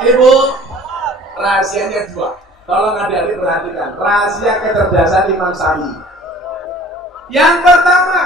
Ibu, rahasianya dua. Tolong adik-adik perhatikan. Rahasia kecerdasan Imam Syafi'i. Yang pertama,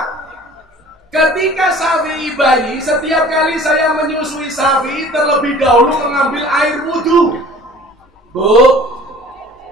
ketika Syafi'i bayi, setiap kali saya menyusui Syafi'i terlebih dahulu mengambil air wudhu. Bu,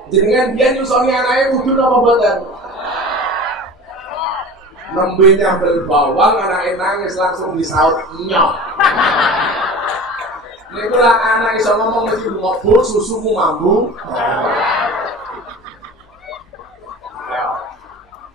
jenengan dia nyusoni anaknya wudhu apa buatan? Nembe nyambel bawang, anaknya nangis langsung disaut nyok. Ini lah anak iso ngomong mesti ngobul susumu mambu.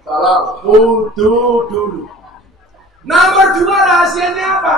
Tolong wudhu dulu. Nomor dua, rahasianya apa?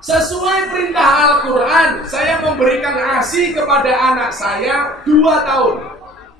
Sesuai perintah Al-Quran, saya memberikan ASI kepada anak saya 2 tahun.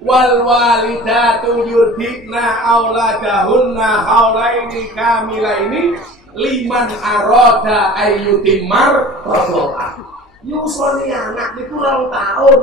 Wal walidatu yurdikna auladahunna haulaini kamilaini liman aroda ayyutimar rodoa. Nyusoni anak itu 2 tahun.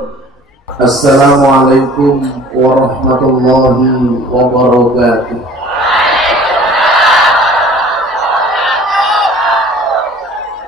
Assalamualaikum warahmatullahi wabarakatuh.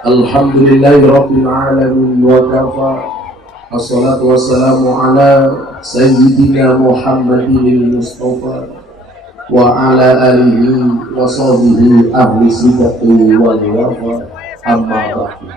Alhamdulillahi rabbil alamin wa kafa. Assalatu wassalamu ala sayyidina Muhammadin Mustafa wa ala alihi wa sahbihi ahli sidqi wal wafa. Amma ba'du.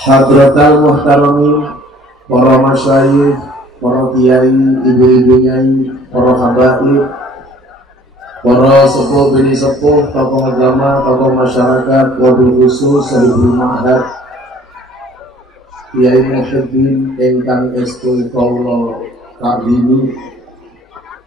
Hadratal muhtaramin, para masyayikh, para kiai, ibu-ibu nyai, para habaib, para sepuh bini sepuh, tokoh agama, tokoh masyarakat, wabil khusus, Habibul Ma'had, Kiai Muhyiddin, ingkang estu kaula kabini,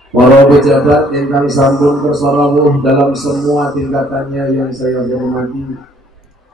para pejabat ingkang sampun kersa rawuh dalam semua tingkatannya yang saya hormati,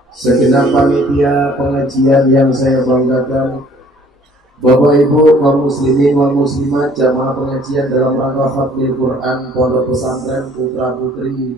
segenap panitia pengajian yang saya banggakan, Bapak Ibu kaum muslimin wal muslimat, jamaah pengajian dalam rangka khatmil Quran Pondok Pesantren Putra Putri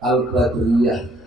Al-Badriyah.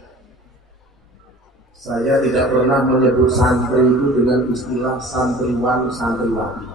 Saya tidak pernah menyebut santri itu dengan istilah santriwan santriwati,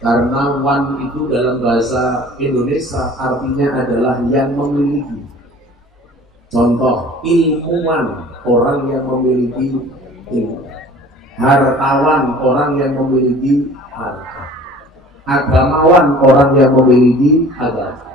karena wan itu dalam bahasa Indonesia artinya adalah yang memiliki. Contoh, ilmuwan, orang yang memiliki ilmu. Hartawan, orang yang memiliki harta. Agamawan, orang yang memiliki agama.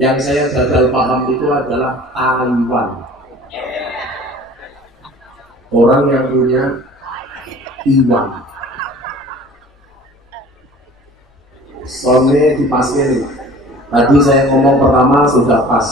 Yang saya gagal paham itu adalah Taiwan, orang yang punya iwan. Soalnya dipasnya nih. Tadi saya ngomong pertama sudah pas.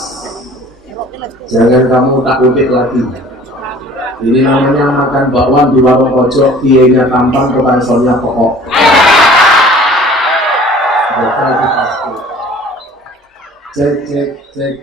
Jangan kamu tak utik lagi. Ini namanya makan bakwan di warung pojok, kiainya tampang, tukang solnya pokok. Cek.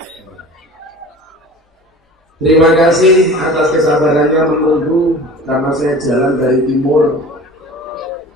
Terima kasih atas kesabarannya menunggu, karena saya jalan dari timur,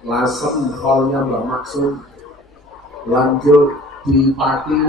Lasem, hallnya Mbak Maksud, lanjut di Pati,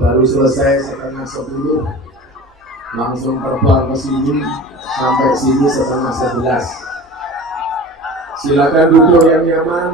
baru selesai 10:30. Langsung terbang ke sini, sampai sini 10:30. Silakan duduk yang nyaman.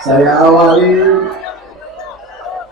Saya awali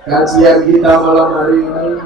kajian kita malam hari ini.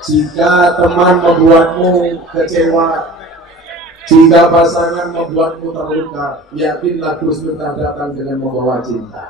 Jika teman membuatmu kecewa, jika pasangan membuatmu terluka, yakinlah Gus Miftah datang dengan membawa cinta.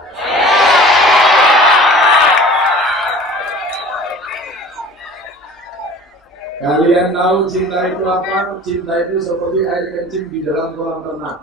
Kalian tahu cinta itu apa? Cinta itu seperti air kencing di dalam kolam renang.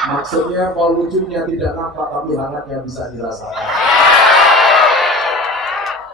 Maksudnya volumenya tidak nampak, tapi hangatnya bisa dirasakan.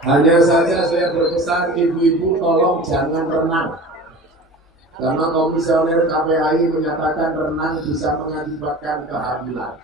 Hanya saja saya berpesan, ibu-ibu tolong jangan renang. Karena komisioner KPAI menyatakan renang bisa mengakibatkan kehamilan.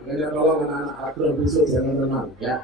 Makanya tolong anak-anak akhir besok jangan renang ya.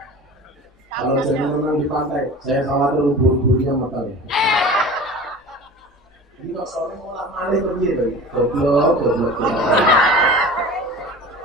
Kalau jangan renang di pantai, saya khawatir ubur-uburnya matanya. Ini kok soalnya malah malih pergi tuh. Goblok.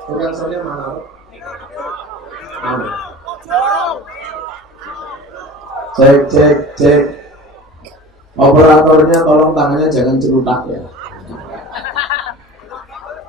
Bukan soalnya mana? Mana? Cek. Operatornya tolong tangannya jangan celutak ya.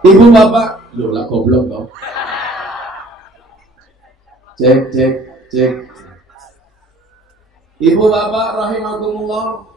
Ibu bapak, loh lah goblok toh. Cek. Ibu bapak rahimakumullah,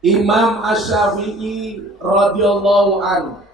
Imam Asy-Syafi'i radhiyallahu anhu,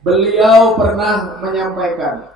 beliau pernah menyampaikan,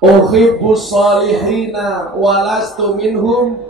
uhibbus salihina walastu minhum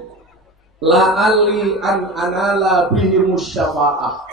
la'alli an anala bihimus syafa'ah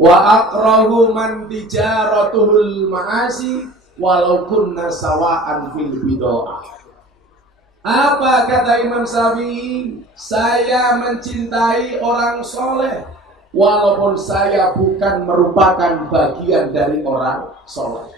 wa aqrahu man tijaratuhul ma'asi walau kunna sawa'an fil bid'ah. Apa kata Imam Syafi'i? Saya mencintai orang soleh walaupun saya bukan merupakan bagian dari orang soleh.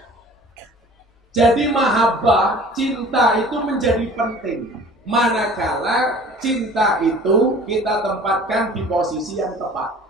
Jadi mahabbah, cinta itu menjadi penting manakala cinta itu kita tempatkan di posisi yang tepat.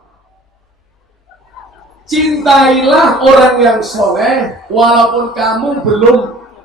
Cintailah orang yang soleh walaupun kamu belum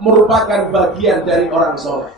merupakan bagian dari orang soleh.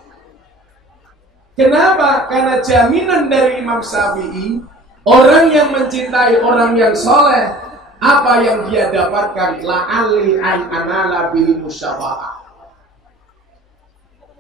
Kenapa? Karena jaminan dari Imam Syafi'i, orang yang mencintai orang yang soleh, apa yang dia dapatkan? La'alli an anala bihi musyafa'ah.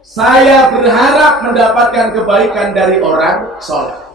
Saya berharap mendapatkan kebaikan dari orang soleh.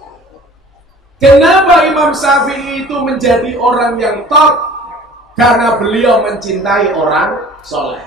Kenapa Imam Syafi'i itu menjadi orang yang top? Karena beliau mencintai orang soleh.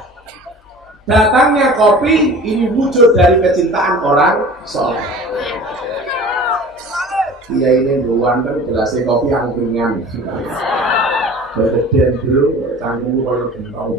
Datangnya kopi ini wujud dari kecintaan orang soleh. Iya ini bukan tapi gelasnya kopi yang ringan. Bergeden dulu, canggung kalau gentong.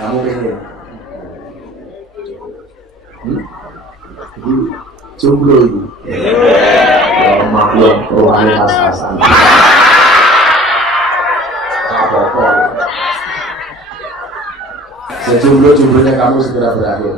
Kamu ini jomblo itu maklum ruangnya pas-pasan apa-apa sejomblo-jomblonya kamu segera berakhir.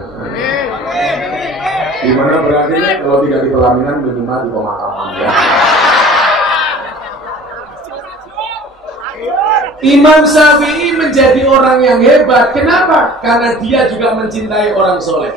Gimana berakhirnya? Kalau tidak di pelaminan minimal di pemakaman ya. Imam Syafi'i menjadi orang yang hebat. Kenapa? Karena dia juga mencintai orang soleh.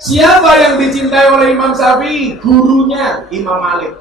Siapa yang dicintai oleh Imam Syafi'i? Gurunya Imam Malik.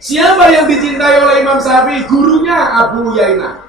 Siapa yang dicintai oleh Imam Syafi'i? Gurunya Abu Yainah.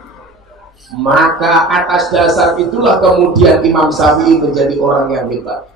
Maka atas dasar itulah kemudian Imam Syafi'i menjadi orang yang hebat.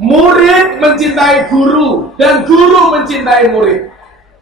Murid mencintai guru dan guru mencintai murid.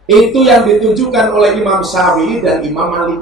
Itu yang ditunjukkan oleh Imam Syafi'i dan Imam Malik.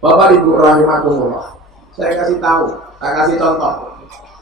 Bapak Ibu rahimakumullah, saya kasih tahu, saya kasih contoh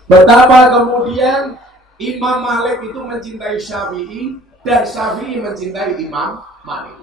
betapa kemudian Imam Malik itu mencintai Syafi'i dan Syafi'i mencintai Imam Malik.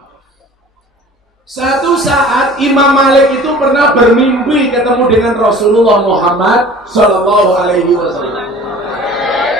Satu saat Imam Malik itu pernah bermimpi ketemu dengan Rasulullah Muhammad Sallallahu Alaihi Wasallam.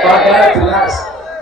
Padahal jelas,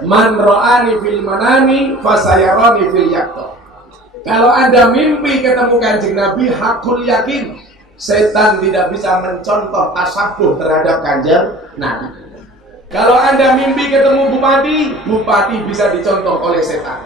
man ra'ani fil manami fasayarani fil yaqظah. Kalau Anda mimpi ketemu Kanjeng Nabi, hakul yakin setan tidak bisa mencontoh tasabuh terhadap Kanjeng Nabi. Kalau Anda mimpi ketemu bupati, bupati bisa dicontoh oleh setan.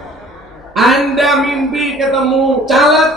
Anda mimpi ketemu caleg,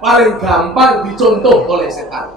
paling gampang dicontoh oleh setan.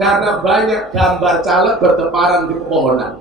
Karena banyak gambar caleg bertebaran di pepohonan.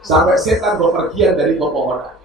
Sampai setan bepergian dari pepohonan.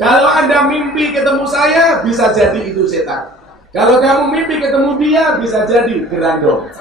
Kalau Anda mimpi ketemu saya, bisa jadi itu setan. Kalau kamu mimpi ketemu dia, bisa jadi gerandong.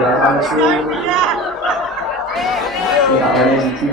Langsung. Kita pengen sih.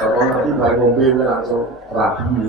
Kalau nanti baik mobil langsung rapi.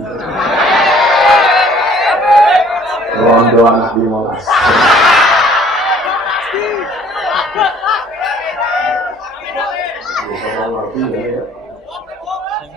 Rondo anak 15.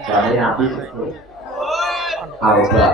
Caranya api Alba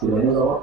gimana kok?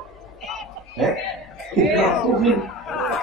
Matuhin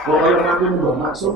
pokoknya matuhin Mbak Maksum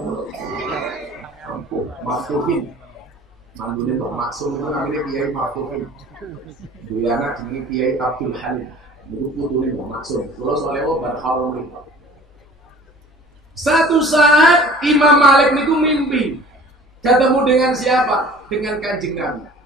matuhin mandunin Mbak Maksum itu namanya Kiai Matuhin dulu anak jenis Kiai Abdul Halim itu putuhin Mbak Maksum terus oleh Barhauli. Satu saat Imam Malik itu mimpi ketemu dengan siapa? Dengan Kanjeng Nabi.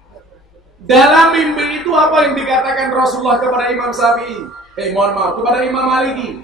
Dalam mimpi itu apa yang dikatakan Rasulullah kepada Imam Syafi'i? Mohon maaf, kepada Imam Maliki.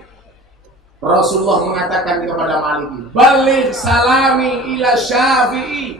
Rasulullah mengatakan kepada Maliki, "Baligh salami ila Syafi'i."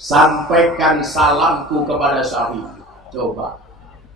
Sampaikan salamku kepada Syafi'i. Coba.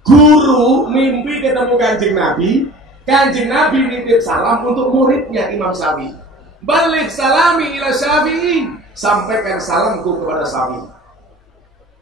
Guru mimpi ketemu Kanjeng Nabi, Kanjeng Nabi nitip salam untuk muridnya Imam Syafi'i. Balik salami ila Syafi'i, sampaikan salamku kepada Syafi'i.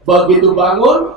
Begitu bangun,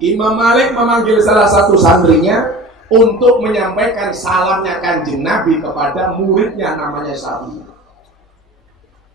Imam Malik memanggil salah satu santrinya untuk menyampaikan salamnya Kanjeng Nabi kepada muridnya namanya Syafi'i.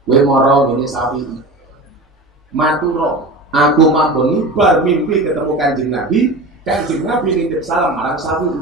Kowe moro ngene Syafi'i. Maturo, aku mambengi bar mimpi ketemu Kanjeng Nabi nitip salam marang Syafi'i.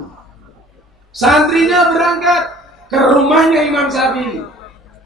Santrinya berangkat ke rumahnya Imam Syafi'i.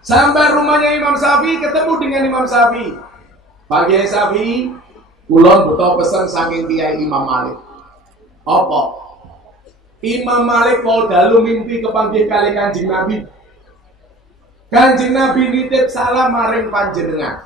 Sampai rumahnya Imam Syafi'i ketemu dengan Imam Syafi'i. Pagi Syafi'i, kula butuh pesan saking Kiai Imam Malik. Apa? Imam Malik mau dalu mimpi kepanggih kali Kanjeng Nabi. Kanjeng Nabi nitip salam maring panjenengan.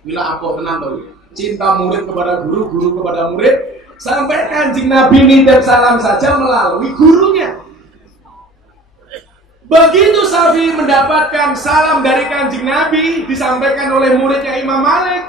Bila apa tenang to. Cinta murid kepada guru, guru kepada murid, sampai Kanjeng Nabi nitip salam saja melalui gurunya. Begitu Syafi'i mendapatkan salam dari Kanjeng Nabi disampaikan oleh muridnya Imam Malik,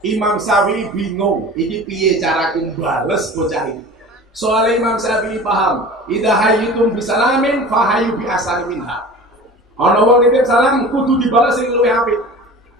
Imam Syafi'i bingung, ini piye cara kumbales bocah ini. Soalnya Imam Syafi'i paham, idza hayyitum bisalamin fahayu bi asal minha. Ana wong nitip salam kudu dibalas sing luwih apik.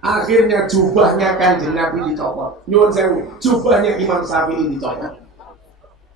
Akhirnya jubahnya Kanjeng Nabi dicopot. Nyuwun sewu, jubahnya Imam Syafi'i dicopot.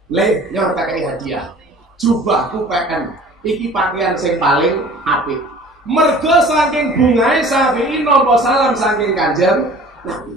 Le, nyor tak kei hadiah. Jubahku PN. Iki pakaian sing paling apik. Mergo saking bungae Syafi'i nampa salam saking Kanjeng Nabi.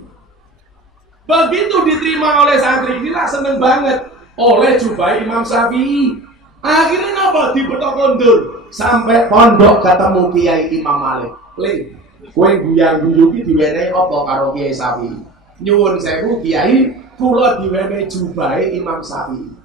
Begitu diterima oleh santri inilah seneng banget oleh jubah Imam Syafi'i. Akhirnya napa dibetok kondur sampai pondok ketemu Kiai Imam Malik. Le, kowe guyang-guyu iki diwenehi apa karo Kiai Syafi'i? Nyuwun sewu Kiai, kula diwenehi jubahe Imam Syafi'i.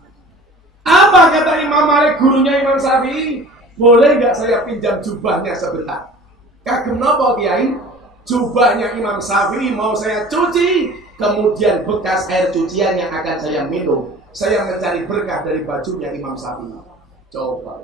Apa kata Imam Malik gurunya Imam Syafi'i? Boleh nggak saya pinjam jubahnya sebentar? Kagem napa Kiai? Jubahnya Imam Syafi'i mau saya cuci, kemudian bekas air cucian yang akan saya minum. Saya mencari berkah dari bajunya Imam Syafi'i. Coba.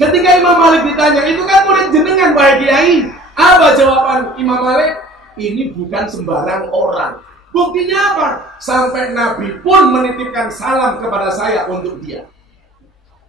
Ketika Imam Malik ditanya, itu kan murid jenengan Pak Kiai. Apa jawaban Imam Malik? Ini bukan sembarang orang. Buktinya apa? Sampai Nabi pun menitipkan salam kepada saya untuk dia.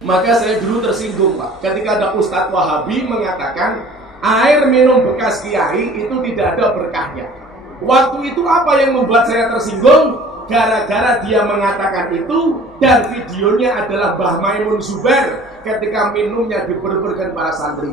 Maka saya dulu tersinggung Pak, ketika ada Ustadz Wahabi mengatakan air minum bekas Kiai itu tidak ada berkahnya. Waktu itu apa yang membuat saya tersinggung? Gara-gara dia mengatakan itu dan videonya adalah Mbah Maimun Zubair ketika minumnya diberberkan para santri.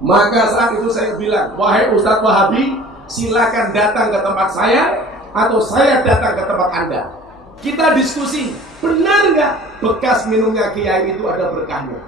Maka saat itu saya bilang, wahai Ustadz Wahabi, silakan datang ke tempat saya atau saya datang ke tempat Anda. Kita diskusi, benar nggak bekas minumnya Kiai itu ada berkahnya?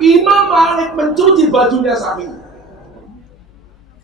Imam Malik mencuci bajunya Syafi'i.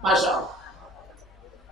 Masya Allah.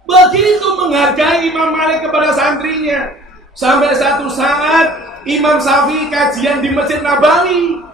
Begitu menghargai Imam Malik kepada santrinya. Sampai satu saat Imam Syafi'i kajian di Masjid Nabawi.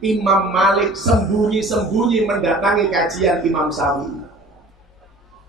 Imam Malik sembunyi-sembunyi mendatangi kajian Imam Syafi'i.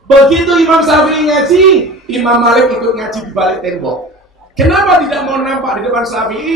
Begitu Imam Syafi'i ngaji, Imam Malik ikut ngaji di balik tembok. Kenapa tidak mau nampak di depan Syafi'i?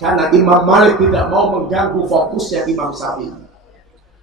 Karena Imam Malik tidak mau mengganggu fokusnya Imam Syafi'i.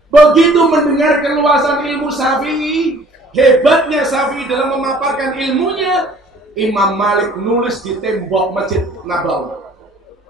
Begitu mendengar keluasan ilmu Syafi'i, hebatnya Syafi'i dalam memaparkan ilmunya, Imam Malik nulis di tembok Masjid Nabawi.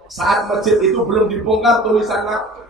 Saat masjid itu belum dibongkar, tulisan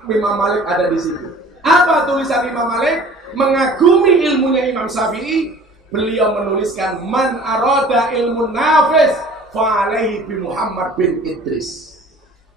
Imam Malik ada di situ. Apa tulisan Imam Malik? Mengagumi ilmunya Imam Syafi'i, beliau menuliskan man arada ilmu nafis fa alaihi bi Muhammad bin Idris.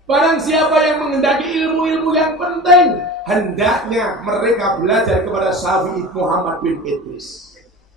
Barang siapa yang menghendaki ilmu-ilmu yang penting, hendaknya mereka belajar kepada Syafi'i Muhammad bin Idris.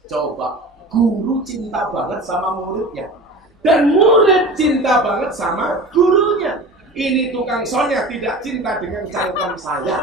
Coba, guru cinta banget sama muridnya, dan murid cinta banget sama gurunya. Ini tukang solnya tidak cinta dengan cangkem saya.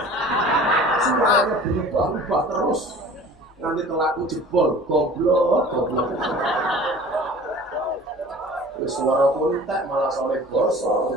Suaranya berubah-ubah terus. Nanti telaku jebol, goblok. Suara kuntek malah soleh gosok.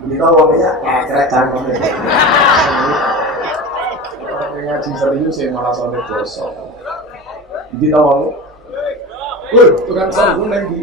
Kita ngomongnya kayak cangkemnya. Ngaji serius yang malah soleh gosok. Kita ngomong, woi, tukang sol, gue nanti.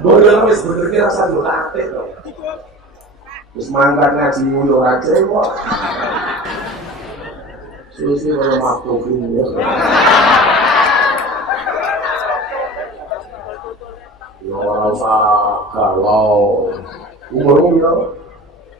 Bodoh wis bener rasa yo taktik to. Wis mangkat ngaji mulo ora cewek. Suwe-suwe karo mabuk ini. Yo ora usah galau. Umurmu piro?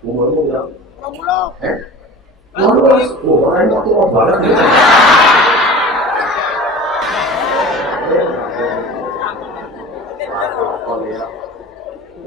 20. Orang itu tua banget ya.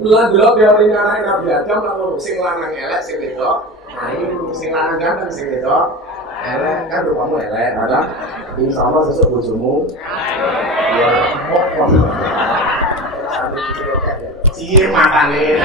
Lah delok teori anak Nabi Adam lamun sing lanang elek sing wedok. Nah iki sing lanang ganteng sing wedok. Elek kan rupamu elek, ada. Insyaallah sesuk bojomu. Ya, kok. Ciye makane.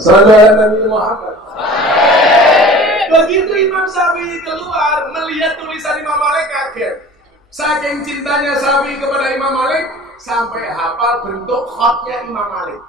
Sallallahu Nabi Muhammad. Begitu Imam Syafi'i keluar melihat tulisan Imam Malik kaget. Saking cintanya Syafi'i kepada Imam Malik sampai hafal bentuk khotnya Imam Malik.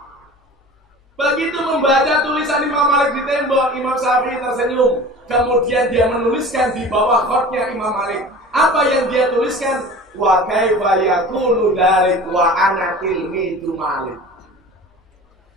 Begitu membaca tulisan Imam Malik di tembok, Imam Syafi'i tersenyum. Kemudian dia menuliskan di bawah khotnya Imam Malik. Apa yang dia tuliskan? Wa kaifa yakunu dzalik wa ana tilmidu Malik.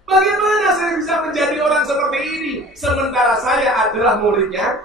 Bagaimana saya bisa menjadi orang seperti ini sementara saya adalah muridnya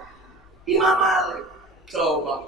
Imam Malik? Coba.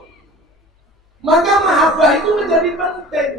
Maka mahabbah itu menjadi penting.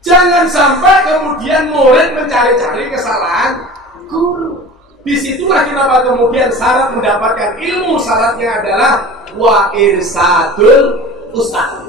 Jangan sampai kemudian murid mencari-cari kesalahan guru. Disitulah kenapa kemudian syarat mendapatkan ilmu, syaratnya adalah wa irsadul ustaz.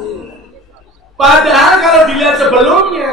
Padahal kalau dilihat sebelumnya,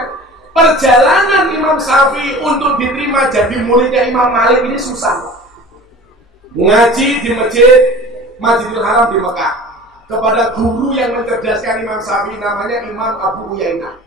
perjalanan Imam Syafi'i untuk diterima jadi muridnya Imam Malik ini susah. Ngaji di masjid Masjidil Haram di Mekah kepada guru yang mencerdaskan Imam Syafi'i, namanya Imam Abu Uyainah.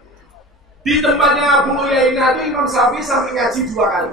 Di tempatnya Abu Uyainah itu Imam Syafi'i sampai ngaji 2 kali.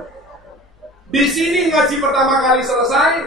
Di sini ngaji pertama kali selesai,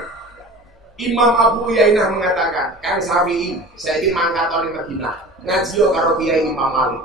Imam Abu Uyainah mengatakan, Kang Syafi'i, saya ini mangkat di Madinah, ngaji yo karo kiai Imam Malik.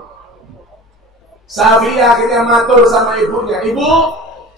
Syafi'i akhirnya matur sama ibunya, Ibu,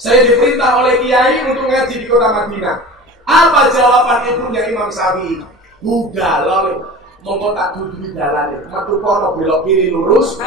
saya diperintah oleh kiai untuk ngaji di kota Madinah. Apa jawaban ibunya Imam Syafi'i? Udah lho, mongko tak dudu dalane, metu kono belok kiri lurus.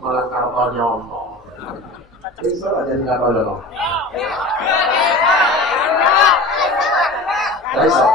Malah karo nyomong. Iso aja enggak tahu loh. Iso.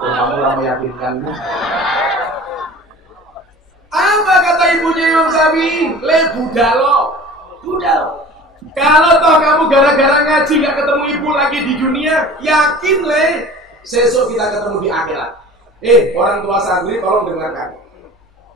Kamu lama meyakinkan. Apa kata ibunya Imam Syafi'i? Le budalo. Budalo. Kalau toh kamu gara-gara ngaji gak ketemu ibu lagi di dunia, yakin le, besok kita ketemu di akhirat. Orang tua santri tolong dengarkan.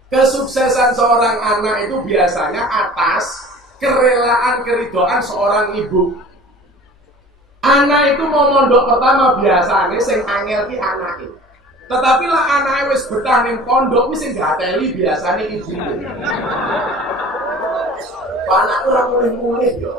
Kesuksesan seorang anak itu biasanya atas kerelaan keridhaan seorang ibu. Anak itu mau mondok pertama biasanya sing angel ki anake. Tetapi lah anake wis betah ning pondok wis sing gateli biasanya ibune. Anak ora mulih-mulih yo.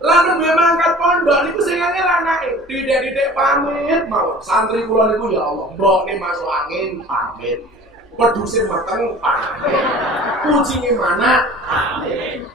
Lalu dia mangkat pondok niku sing angel anake. Didik-didik pamit mawon. Santri kula niku ya Allah, mbokne masuk angin pamit. Peduse mateng pamit. Kucinge mana? Pamit.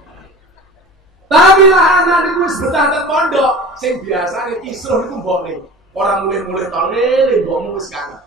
Tapi lah anak niku wis betah teng pondok, sing biasane isruh niku mbokne. Ora mulih-mulih to le mbokmu wis kangen.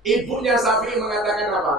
Ibunya Syafi'i mengatakan apa?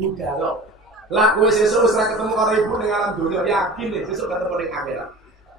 Budak lo. Lah kowe sesuk wis ra ketemu karo ibu ning alam dunya, yakin nih sesuk ketemu ning akhirat.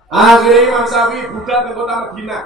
Akhirnya Imam Syafi'i budak ke kota Madinah.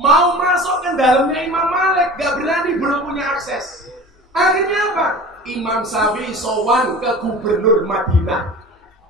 Mau masuk ke dalamnya Imam Malik, gak berani, belum punya akses. Akhirnya apa? Imam Syafi'i sowan ke gubernur Madinah.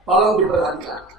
Tolong diperhatikan.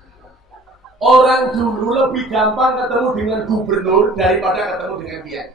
Orang dulu lebih gampang ketemu dengan gubernur daripada ketemu dengan kiai.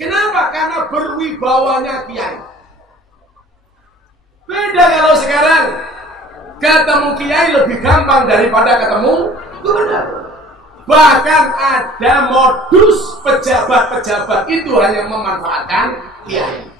Kenapa? Karena berwibawanya kiai. Beda kalau sekarang ketemu kiai lebih gampang daripada ketemu gubernur. Bahkan ada modus pejabat-pejabat itu hanya memanfaatkan kiai.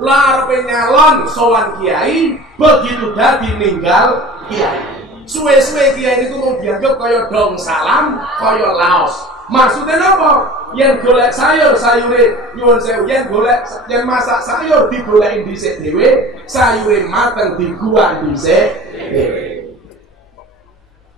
Larepe nyalon sowan kiai, begitu dadi ninggal kiai. Suwe-suwe kiai niku mau dianggap kaya dong salam, kaya laos. Maksudnya apa? Yang golek sayure nyuwun sewu, yang masak sayur digoleki dhisik dhewe, sayure mateng diguwak dhisik dhewe.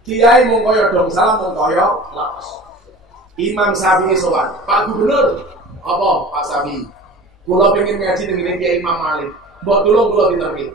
Kiai mung kaya dong salam, mung kaya laos. Imam Syafi'i sowan, Pak Gubernur, apa Pak Syafi'i? Kula pengen ngaji dengan Kiai Imam Malik. Mbok tulung kula diterki.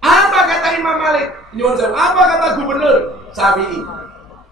Apa kata Imam Malik? Nyuwun sewu, apa kata Gubernur Syafi'i?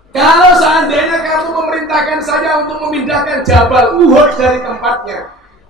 Kalau seandainya kamu memerintahkan saya untuk memindahkan Jabal Uhud dari tempatnya,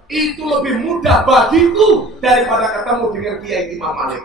itu lebih mudah bagiku daripada ketemu dengan Kiai Imam Malik.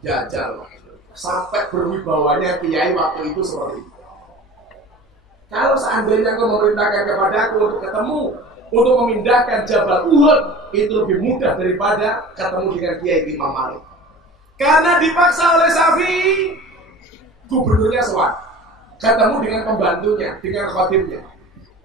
Jajal sampai berwibawanya Kiai waktu itu seperti itu. Kalau seandainya kau memerintahkan kepadaku untuk ketemu, untuk memindahkan Jabal Uhud, itu lebih mudah daripada ketemu dengan Kiai Imam Malik. Karena dipaksa oleh Syafi'i, gubernurnya sowan, ketemu dengan pembantunya, dengan khotimnya.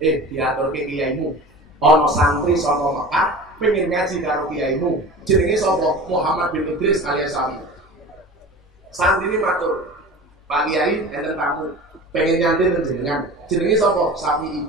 Diatur ke kiaimu, ono santri saka Mekah pengen ngaji karo kiaimu, jenenge sapa? Muhammad bin Idris alias Syafi'i. Santri ini matur, Pak Kiai enten tamu, pengen nyantir jenengan, jenenge sapa? Syafi'i.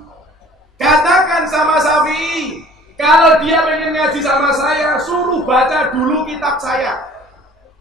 Katakan sama Syafi'i, kalau dia pengen ngaji sama saya, suruh baca dulu kitab saya.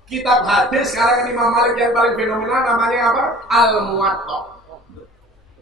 Kitab hadis sekarang Imam Malik yang paling fenomenal namanya apa? Al-Muwatta.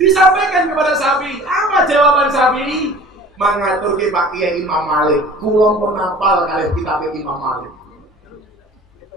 Disampaikan kepada Syafi'i. Apa jawaban Syafi'i? Mengatur ke Pak Kiai Imam Malik. Kulon penapal kalian kitab Imam Malik.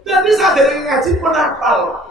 Jadi sadar ngaji penapal.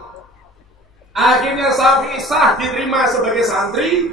Akhirnya Syafi'i sah diterima sebagai santri.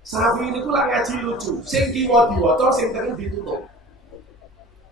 Syafi'i ini pula ngaji lucu. Sing kiwa diwaca, sing tengah ditutup.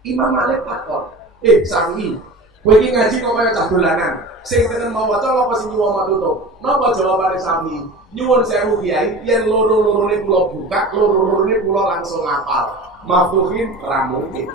Imam Malik takon, Syafi'i, kowe iki ngaji kok kaya cah dolanan. Sing tengah mau waca apa sing kiwa mau tutup? Napa jawabane Syafi'i? Nyuwun sewu Kiai, yen loro-lorone kula buka, loro-lorone kula langsung ngapal. Maftuhin ra mungkin.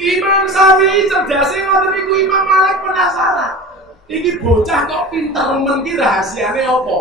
Imam Syafi'i cerdasé ngoten niku Imam Malik penasaran. Iki bocah kok pinter men ki rahasiane apa?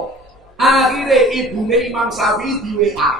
Akhire ibune Imam Syafi'i di WA.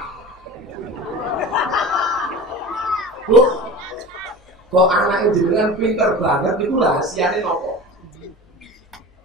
Bu, kok anake jenengan pinter banget niku rahasiane napa?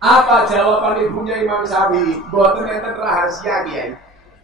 Apa jawaban ibunya Imam Syafi'i? Mboten enten rahasia Kiai.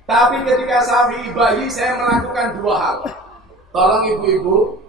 Tapi ketika Syafi'i bayi, saya melakukan dua hal. Tolong ibu-ibu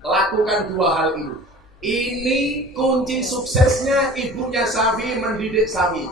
lakukan dua hal ini. Ini kunci suksesnya ibunya Syafi'i mendidik Syafi'i.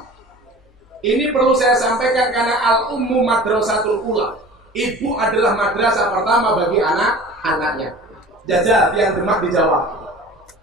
Ini perlu saya sampaikan karena al-ummu madrasatul ula. Ibu adalah madrasah pertama bagi anak-anaknya. Jajal yang Demak dijawab.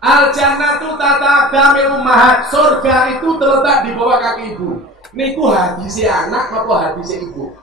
Al-jannatu tataqdamil ummahat. Surga itu terletak di bawah kaki ibu. Niku hadise anak apa hadise ibu?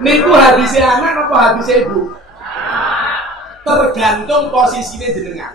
Niku hadise anak apa hadise ibu? Tergantung posisinya jenengan.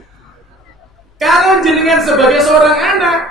Kalau jenengan sebagai seorang anak,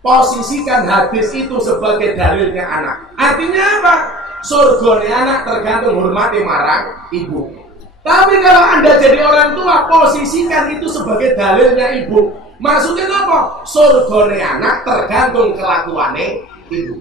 posisikan hadis itu sebagai dalilnya anak. Artinya apa? Surgane anak tergantung hormati marang ibu. Tapi kalau Anda jadi orang tua, posisikan itu sebagai dalilnya ibu. Maksudnya apa? Surgane anak tergantung kelakuane ibu.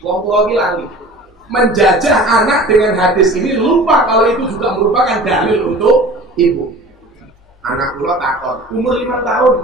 Wong tua lagi menjajah anak dengan hadis ini, lupa kalau itu juga merupakan dalil untuk ibu. Anak kula takon, umur 5 tahun.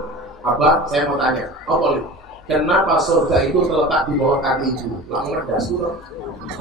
Abah, saya mau tanya, apa itu? Kenapa surga itu terletak di bawah kaki ibu? Lah ngerdas kula.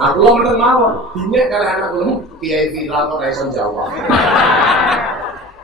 Aku lo meneng mawon, dinyek kali anak kula Kiai viral kok iso jawab.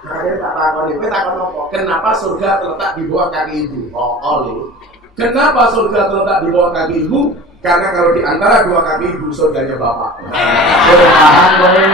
Akhirnya tak takon, kowe takon apa? Kenapa surga terletak di bawah kaki ibu? Oh, lho. Kenapa surga terletak di bawah kaki ibu? Karena kalau di antara dua kaki ibu surganya bapak. Paham kowe?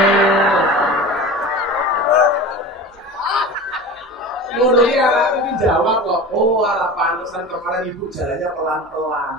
Ngono iki anak iki jawab kok. Oh, ala pantesan kemarin ibu jalannya pelan-pelan.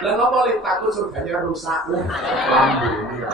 Lah ngopo lek takut surganya rusak. Lambu ini ya.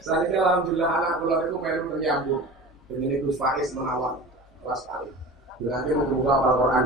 Saiki alhamdulillah anak kula niku melu menyambut. Dene Gus Faiz menawar kelas kali. Berarti membuka Al-Qur'an.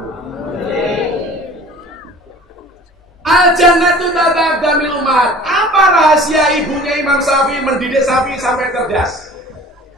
Al-jannatu tataqdamil ummahat. Apa rahasia ibunya Imam Syafi'i mendidik Syafi'i sampai cerdas?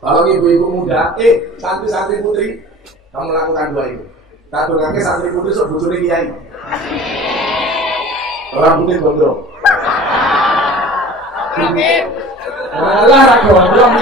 Kalau ibu-ibu muda, santri-santri putri, kamu lakukan dua ini. Satu kaki santri putri sok bojone kiai. Rambutnya gondrong. Malah ra gondrong.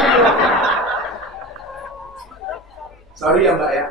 Sorry ya Mbak ya.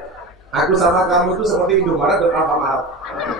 Aku sama kamu itu seperti Indomaret dan Alfamart.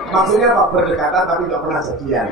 Maksudnya apa? Berdekatan tapi nggak pernah jadian.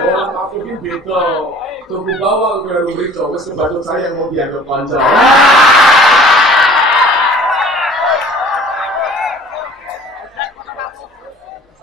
Orang maksudnya beda. Tunggu bawang ke rumah cowok sebatut saya yang mau dianggap konco.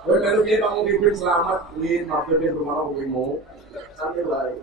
Lalu dia kamu bibir selamat, win maksudnya rumah kamu mau sampai baik.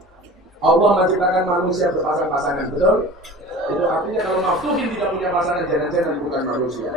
Allah menciptakan manusia berpasang-pasangan, betul? Itu artinya kalau maftuhin tidak punya pasangan, jangan-jangan bukan manusia.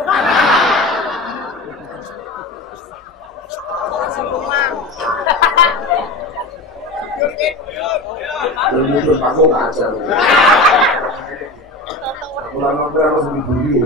Ini berpanggung aja. Ulama harus dibuli.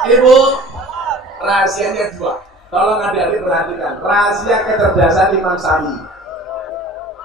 Ibu, rahasianya dua. Tolong adik-adik perhatikan. Rahasia kecerdasan Imam Syafi'i.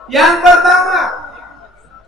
Yang pertama,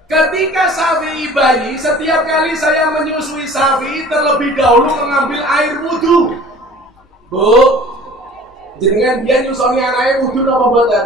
ketika Syafi'i bayi, setiap kali saya menyusui Syafi'i terlebih dahulu mengambil air wudhu. Bu, jenengan dia nyusoni anaknya wudhu apa buatan?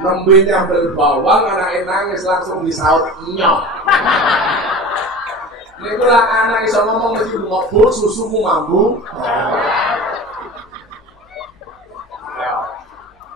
Nembe nyambel bawang, anaknya nangis langsung disaut nyok. Ini lah anak iso ngomong mesti ngobot susumu mambu.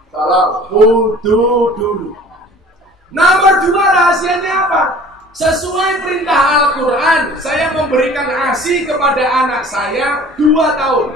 Tolong wudhu dulu. Nomor dua, rahasianya apa? Sesuai perintah Al-Quran, saya memberikan ASI kepada anak saya 2 tahun.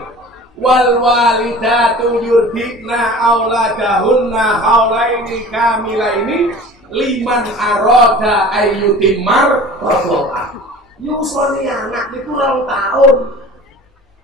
Wal walidatu yurdikna auladahunna haulaini kamilaini liman aroda ayyutimmar radha'ah. Nyusoni anak itu 2 tahun.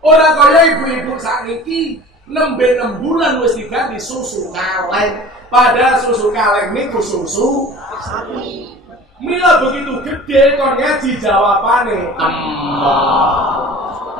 Ora kaya ibu-ibu sakniki nembe 6 bulan wis diganti susu kaleng. Pada susu kaleng niku susu sapi. Mila begitu gede kon ngaji jawabane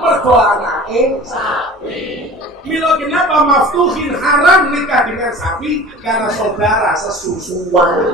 mergo anake sapi. Mila kenapa maftuhin haram nikah dengan sapi? Karena saudara sesusuan.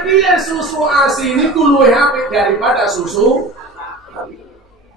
Dia susu ASI ini luwih apik daripada susu.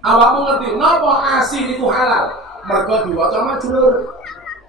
Awakmu ngerti napa ASI niku halal? Mergo diwaca majrur.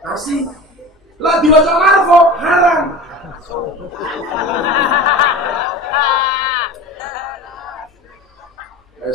ASI. Lah diwaca marfu haram.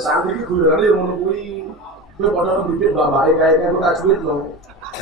Santri iki gurane ngono kuwi. Kowe padha bibit bapake kayaknya aku tajwid lho.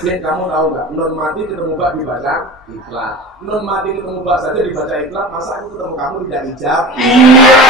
Ben kamu tahu nggak? Non mati ketemu bak dibaca iklan. Non mati ketemu bak saja dibaca iklan. Masa aku ketemu kamu tidak ijab? Iya.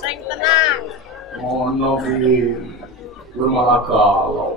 Sing tenang. Mono ki, gue malah galau.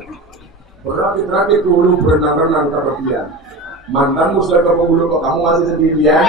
Berarti dulu berenang-renang kemudian. Mantanmu sudah ke penghulu kok kamu masih sendirian.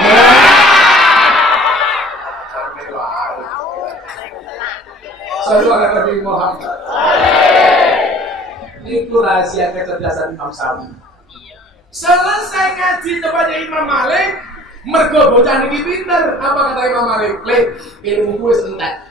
Sallallahu Nabi Muhammad. Itu rahasia kecerdasan Imam Syafi'i. Selesai ngaji kepada Imam Malik, mergo bocah niki pinter. Apa kata Imam Malik? Lek, ilmu wis entek.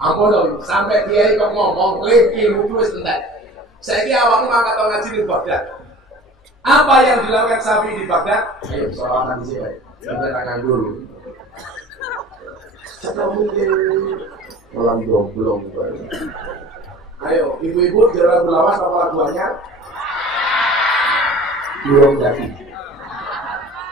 Apa dong? Sampai kiai kok ngomong, lek ilmu wis entek. Saiki awakmu mangkat ngaji di Baghdad. Apa yang dilakukan Syafi'i di Baghdad? Ayo, soalan di sini. Sampai tangan dulu. Orang goblok. Ayo, ibu-ibu jalan berlawas apa laguannya? Burung jadi.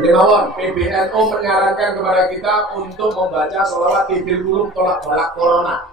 Ini kawan, PBNU menyarankan kepada kita untuk membaca sholawat tibil kulub tolak corona.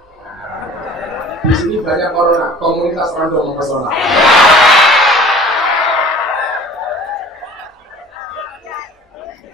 Di sini banyak corona, komunitas random mempesona.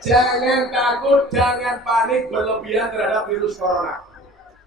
Jangan takut, jangan panik berlebihan terhadap virus corona.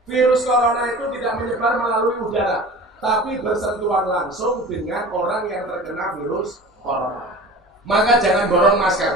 Virus corona itu tidak menyebar melalui udara, tapi bersentuhan langsung dengan orang yang terkena virus corona. Maka jangan borong masker.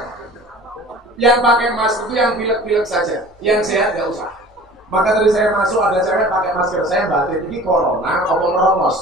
Yang pakai masker itu yang pilek-pilek saja, yang sehat nggak usah. Maka tadi saya masuk ada cewek pakai masker, saya batin ini corona apa merongos.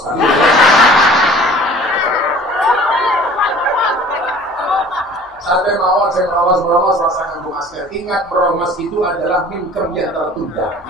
Sampai mawar saya merongos rasa nganggo masker. Ingat merongos itu adalah mimkem yang tertunda.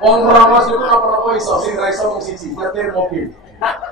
Wong merongos itu apa-apa iso sing ra iso mung siji, nyetir mobil.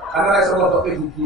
Karena ra iso mlebu gigi.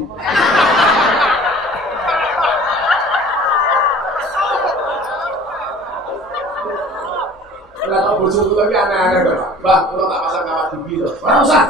Lah bojoku lagi aneh-aneh to, Mbah, kula tak pasang kawat gigi to. Ora usah.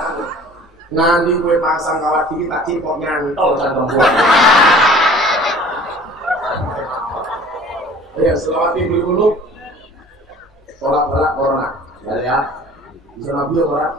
Nanti kowe pasang kawat gigi tak cipok nyantol cangkemmu. Ya, selawat ibu dulu. Tolak-tolak corona. Ya, bisa nabi orang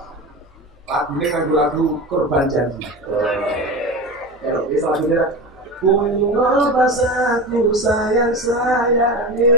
lagunya lagu korban janji. Ya, bisa lagunya. Kunjung basaku sayang-sayangi.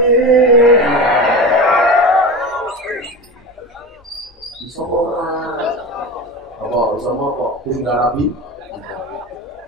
Bisa orang apa? Bisa apa? Tinggal nabi.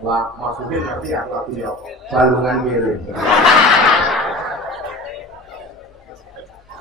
Wah, maksudnya ngerti aku lagunya. Balungan miring.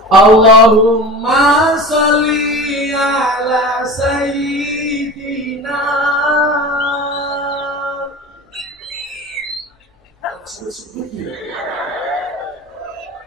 Allahumma sholli ala sayyidina.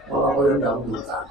Orang yang dangdutan.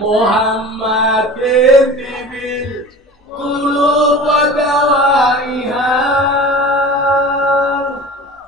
Muhammadin bibil qulub wa dawaiha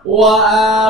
wa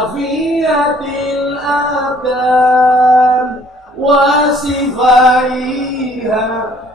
afiyatil abdan wa sifaiha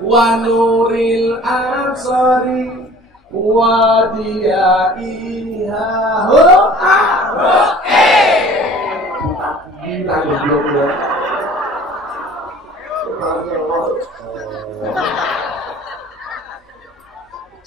wa nuril absari wa diyaiha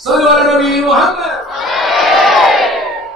Sallu ala Nabi Muhammad.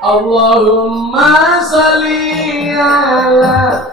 Allahumma salli ala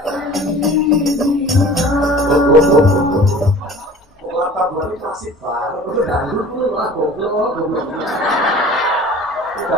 Kelapa berarti klasik banget. Udah dangdut lu lah, goblok. Udah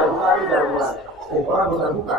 mulai. Orang buka.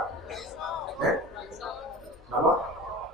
Apa?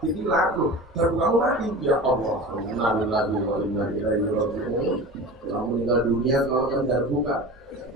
Jadi lagu. Dan kamu mati. Ya Allah. Innalillahi wa inna ilaihi raji'un. Kamu meninggal dunia kalau kan dah buka.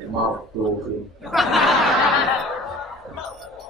Maaf tuh.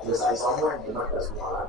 Selesai semua yang dimakan semua.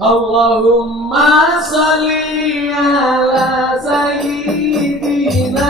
Allahumma salli ala sayyidina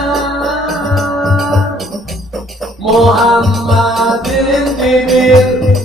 Muhammadin bibil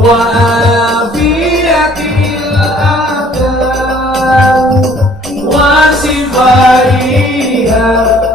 wa afiyatil abdan wa sifaiha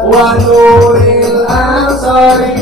wa nuril ansari.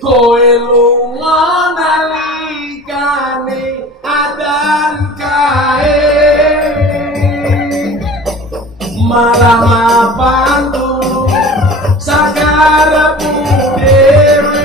Kowe lunga nalikane adan kae marah mapantu sakarepmu dhewe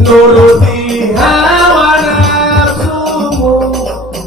nuruti hawa nafsumu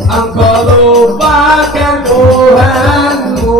engko lupakan Tuhanmu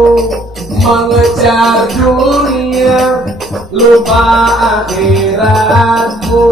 mengejar dunia lupa akhiratmu.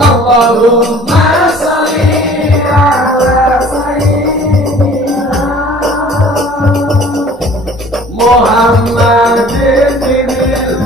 Allahumma sholli ala sayyidina Muhammadin bibil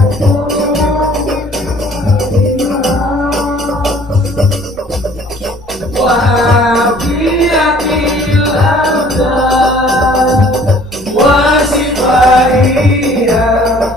wa afiyatil abdan wa sifaiha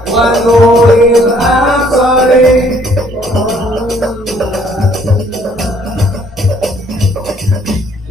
wa nuril absari.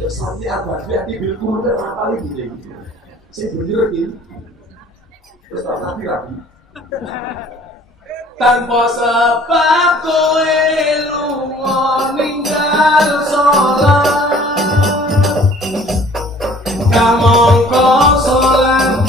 Sampai apa dia bilkul apa lagi deh. Saya bener ini. Terus nanti lagi. Tanpa sebab kowe lunga ninggal sholat kamangka sholat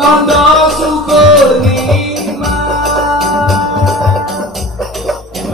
tanda syukur nikmat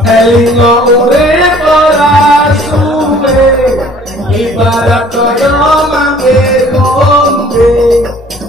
elingo urip ora suwe ibarat kaya mangke-mangke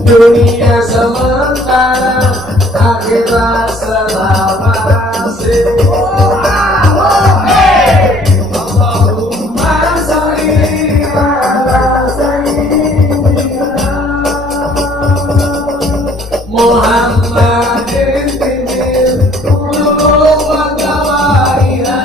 dunia sementara akhirat selamase. Allahumma sholli ala sayyidina Muhammadin bibil qulub wa dawaiha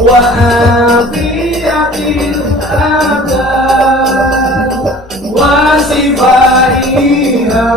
wa afiyatil abdan wa sifaiha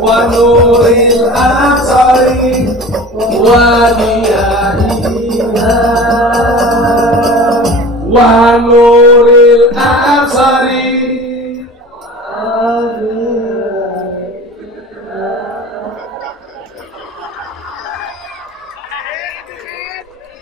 wa nuril absari wa diyaiha wa nuril absari.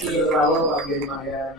Rawuh pakai mayan.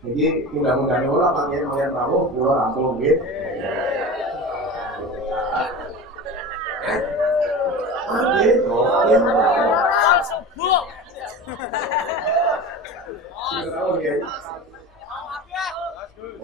Jadi mudah-mudahan orang pakai mayan rawuh pulau rampung gitu.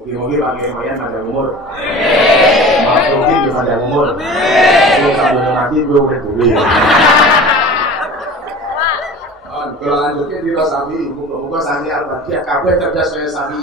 Mungkin pakai mayan ada umur. Mungkin juga ada umur. Kalau sambil mati gue udah boleh. Kalau lanjutnya di Sapi, muka-muka Sani Al-Baqiyah, kabeh cerdas saya Sapi.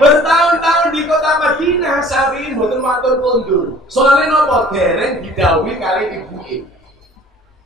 Bertahun-tahun di kota Madinah, Sapi mboten matur kondur. Soalnya nopo dereng didhawuhi kali ibuke.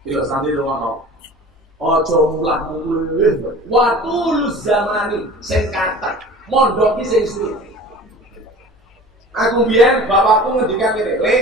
Yo sampe ngono. Aja mulah mulih. Watul zamani sing kathah, mondok iki sing suwe. Aku biyen bapakku ngendikan ngene, "Le,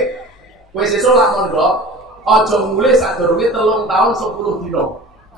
kowe sesuk lak mondok, aja mulih sadurunge 3 tahun 10 dina."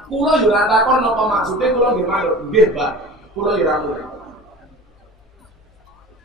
Kula yo ora takon napa maksude kula nggih manut. Nggih, Mbak. Kula yo ora mulih.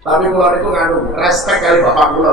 Tapi kula niku nganu, respect kali bapak kula.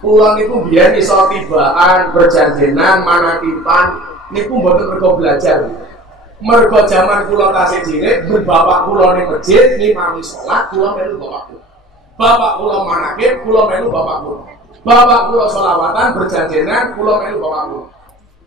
Kula niku biyen iso tibaan, berjanjenan, manakipan, niku mboten mergo belajar. Mergo jaman kula tasih cilik, bapak kula ning masjid ngimami salat, kula melu bapak kula. Bapak kula manakib, kula melu bapak kula. Bapak kula selawatan, berjanjenan, kula melu bapak kula.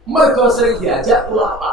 Mergo sering diajak kula apa?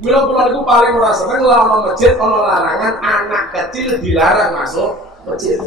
Mila kula niku paling ora seneng lawan masjid ana larangan anak kecil dilarang masuk masjid.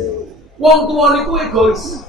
Wong tua niku egois.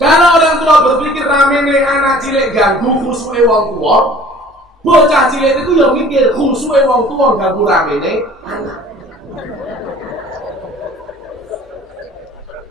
Karena orang tua berpikir ramene anak cilik ganggu khusuke wong tua, bocah cilik itu yang mikir khusuke wong tua ganggu ramene anak.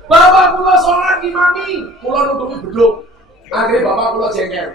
Bapak kula sholat imami, kula nutupi beduk. Akhirnya bapak kula jengkel.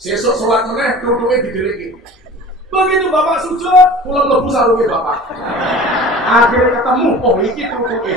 Sesuk sholat meneh nutupi dideliki. Begitu bapak sujud, kula mlebu sarunge bapak. Akhirnya ketemu, oh iki nutupi.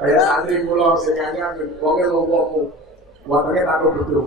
Kayak santri kula sing anyar wonge lowokmu. Watenge tato beduk.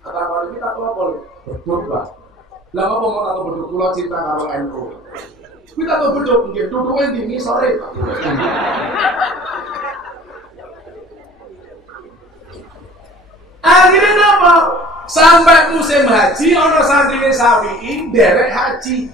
Kata kalau ini tato apa? Beduk, Pak. Lah apa mau tato beduk kula cinta karo NU. Kuwi tato beduk nggih duduke dini sore, Pak. Akhirnya apa? Sampai musim haji ana santrine Syafi'i derek haji.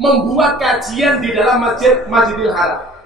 Membuat kajian di dalam Masjidil Haram.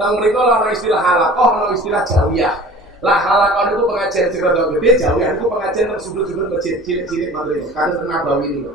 Tang mriko ana istilah halakoh, ana istilah jawiyah. Lah halakoh itu pengajian sing rada gede, jawiyah itu pengajian nang sudut-sudut masjid cilik-cilik madre. Kan Nabawi ini.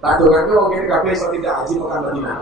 Tak dongake wong kene kabeh iso tidak haji Mekah Madinah.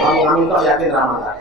Kamu tak yakin Ramadan.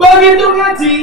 Begitu ngaji,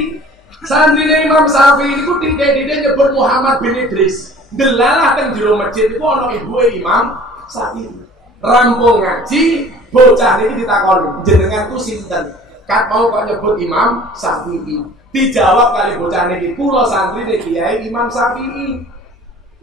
santrine Imam Syafi'i itu titik-titik nyebut Muhammad bin Idris. Delalah teng jero masjid iku ana ibuke Imam Syafi'i. Rampung ngaji, bocah niki ditakoni, jenengan ku sinten? Kat mau kok nyebut Imam Syafi'i. Dijawab kali bocah niki, kula santrine Kiai Imam Syafi'i.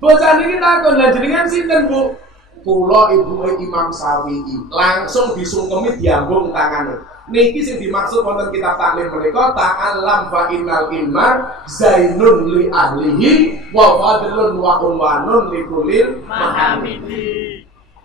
Bocah niki takon, "Lah jenengan sinten, Bu?" "Kula ibuke Imam Syafi'i." Langsung disungkemi diambung tangane. Niki sing dimaksud wonten kitab taklim menika, ta'allam fa innal ilma zainun li ahlihi wa fadlun wa unwanun li kulil mahamidi.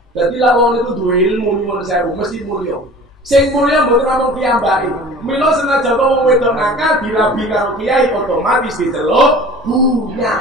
Jadi lah wong itu duwe ilmu nyuwun sewu mesti mulya. Sing mulya mboten namung piyambake. Mila senajan wong wedok nakal dirabi karo kiai otomatis diceluk bunya.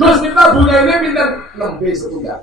Terus kita bunya ini pinten nembe setunggal.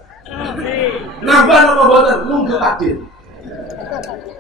Nambah napa mboten nunggu takdir.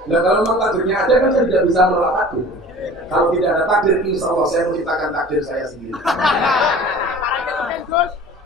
Nah kalau memang takdirnya ada kan saya tidak bisa menolak takdir. Kalau tidak ada takdir, insya Allah saya menciptakan takdir saya sendiri.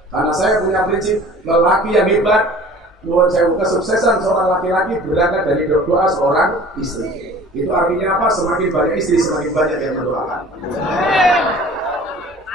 Karena saya punya prinsip lelaki yang hebat. Nuwun sewu, kesuksesan seorang laki-laki berangkat dari doa seorang istri. Itu artinya apa? Semakin banyak istri, semakin banyak yang mendoakan.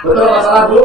Betul apa salah, Bu?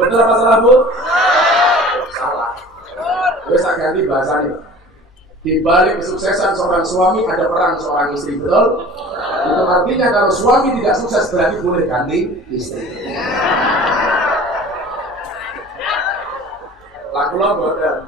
Betul apa salah, Bu? Salah. Wes tak ganti bahasanya. Di balik kesuksesan seorang suami ada perang seorang istri, betul? Itu artinya kalau suami tidak sukses berarti boleh ganti istri. Lakulah bodoh.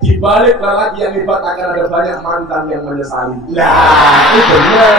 Di balik lelaki yang hebat akan ada banyak mantan yang menyesali. Nah, itu benar.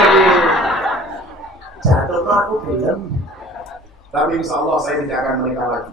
Jatuh aku belum. Tapi insya Allah saya tidak akan menikah lagi.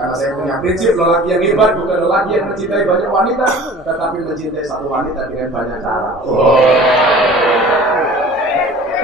Karena saya punya prinsip, lelaki yang hebat bukan lelaki yang mencintai banyak wanita, tetapi mencintai satu wanita dengan banyak cara.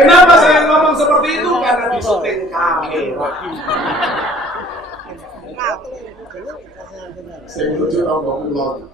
Kenapa saya ngomong seperti itu? Karena di syuting kamera. Saya menuju rombong kulon.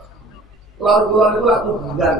Kulon itu laku bulan.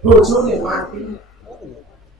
Bojone mati.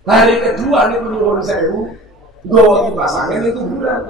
Hari kedua nih nyuwun sewu, nggawa pasangan itu bulan.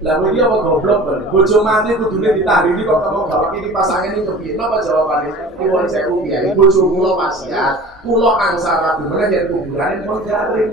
Lalu dia apa goblok kan? Bojo mati kudune ditahrimi kok kamu gak iki pasangan iki kepiye? Napa jawabane? Nyuwun sewu ya, bojo kula wasiat, kula angsara dimana yen kuburane pun garing.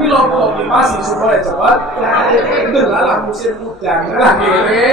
Mila kula masih supaya cepat garing. Delalah musim udan. Lah ngene.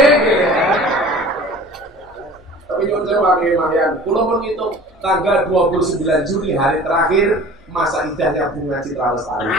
Tapi nyuwun sewu akeh mahyan. Kula pun ngitung tanggal 29 Juni hari terakhir masa idahnya Bunga Citra Lestari.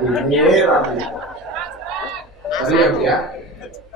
Ini rapi. Tadi ya,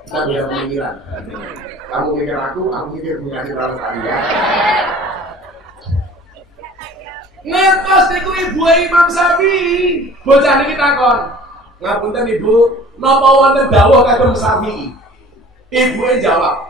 kita biar pemikiran. Kamu mikir aku mikir Bunga Citra Lestari ya. Ngetos niku ibu Imam Syafi'i. Bocah niki takon. Ngapunten Ibu, napa wonten dawuh kagem Syafi'i? Ibuke jawab,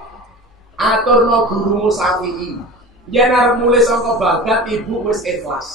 aturno gurumu Syafi'i. Yen arep mulih saka Baghdad ibu wis ikhlas.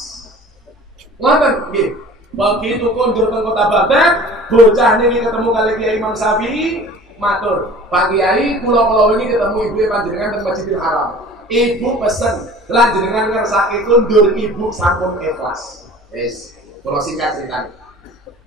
Ngoten nggih. Begitu kondur teng kota Baghdad, bocah niki ketemu kali Kiai Imam Syafi'i, matur, "Pak Kiai, kula wingi ketemu ibu panjenengan teng Masjidil Haram. Ibu pesen, lan jenengan ngersake kondur ibu sampun ikhlas." Wis, kula singkat ceritanya.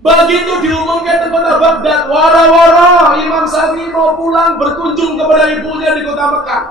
Begitu diumumkan di kota Baghdad, wara-wara Imam Syafi'i mau pulang berkunjung kepada ibunya di kota Mekah.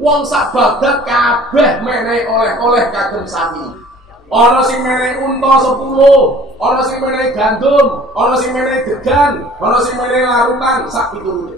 Wong sak Baghdad kabeh menehi oleh-oleh kagem Syafi'i. Ana sing menehi unta 10, ana sing menehi gandum, ana sing menehi degan, ana sing menehi larutan sak piturune.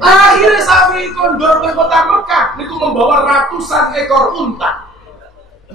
Akhirnya Syafi'i kondur ke kota Mekah niku membawa ratusan ekor unta.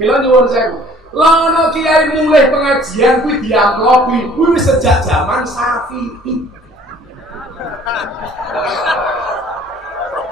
Mila nyuwun sewu. Lono kiai mulai pengajian kuwi diamplopi kuwi sejak zaman Syafi'i.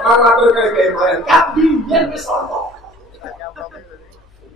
Amatur kayak kemarin kabiyen wis ono.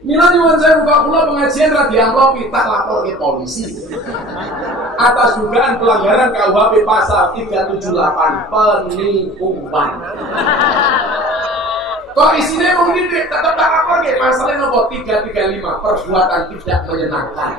Mila nyuwun sewu Pak kula pengajian ra diamplopi tak lapor ke polisi. Atas dugaan pelanggaran KUHP pasal 378 penipuan. Kok isinya mungkin tetap tak lapor ya pasalnya nomor 335 perbuatan tidak menyenangkan.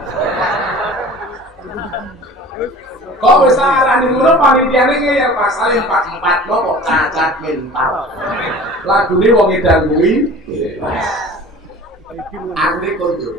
Kok bisa arani mulu panitiane yang pasal 44 kok cacat mental. Lagune wong edan kuwi bebas. Andre kondur.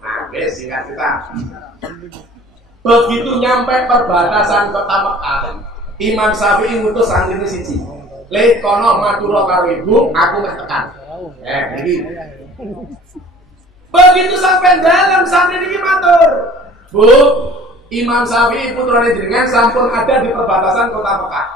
Nah, wis singkat cerita. Begitu nyampe perbatasan kota Mekah, Imam Syafi'i ngutus santrine siji. Lek kono matur karo ibu, aku mek tekan. Iki. Begitu sampai dalam santri niki matur. Bu, Imam Syafi'i putrane jenengan sampun ada di perbatasan kota Mekah.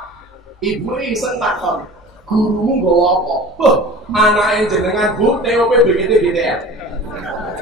Ibu iseng takon, gurumu nggawa apa? Anake jenengan Bu, TOP BGT GTR.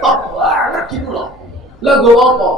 Top banget gitu loh. Lah nggawa apa?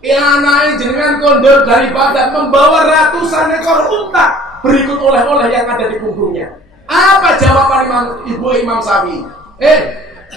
Ya anake jenengan kondur dari Baghdad membawa ratusan ekor unta. Berikut oleh-oleh yang ada di punggungnya. Apa jawaban ibu Imam Syafi'i?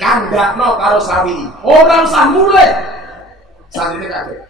Kandakno karo Syafi'i. Ora usah mulai. Santine kaget.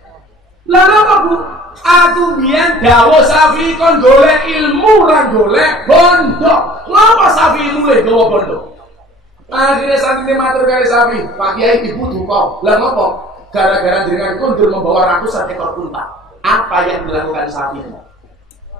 Lah napa Bu? Aku biyen dawuh Syafi'i kon golek ilmu lan golek bondo. Napa Syafi'i mulai gawa bondo? Akhirnya santine matur karo Syafi'i, "Pak Kiai ibu duka." Lah napa? Gara-gara jenengan kondur membawa ratusan ekor unta. Apa yang dilakukan Syafi'i?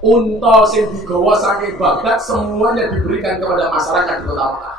Unta sing digawa saking Baghdad semuanya diberikan kepada masyarakat di kota Mekah.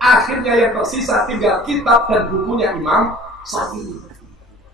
Akhirnya yang tersisa tinggal kitab dan bukunya Imam Syafi'i.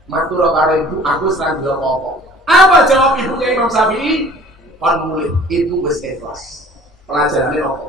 Matur karo ibu, aku serang dua apa. Apa jawab ibunya Imam Syafi'i? Kon mulih, ibu wis ikhlas. Pelajarannya apa?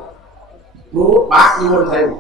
Bu, Pak, nyuwun sewu.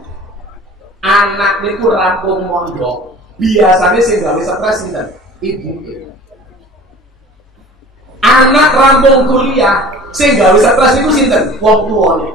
Anak niku rampung mondok. Biasanya sing gawe stres sinten? Ibu. Anak rampung kuliah, sing gawe stres niku sinten? Wong tuane.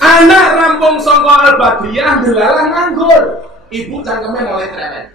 Anak rampung saka Al-Badriyah ndelalah nganggur. Ibu cangkeme mulai trepet.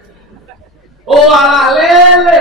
Oh alah lele,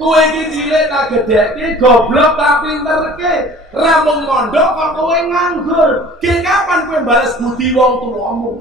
kowe iki cilik tak gedhekke, goblok tak pinterke. Rampung mondok kok kowe nganggur. Ki kapan kowe balas budi wong tuamu?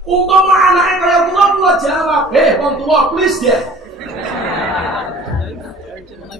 Umpama anake kaya kula jawab, wong tua please ya.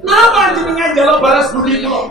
Napa jenengan njaluk balas budi kula?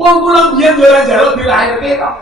Wong kula biyen yo ora njaluk dilahirke kok.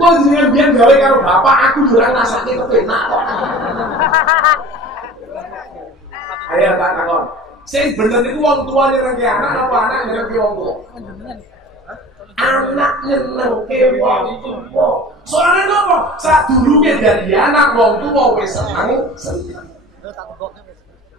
Wong jenengan biyen gawe karo bapak, aku yo ora ngrasake kepenak kok. Ayo tak takon. Sing bener niku wong tuane nengke anak apa anak nyenengke wong tua? Anak nyenengke wong tua. Soalnya napa? Sadurunge dari anak wong tua wis seneng.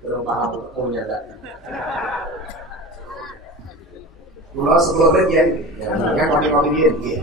Belum paham hukumnya enggak? Kula sebelumnya kiai, yang kopi-kopi kiai.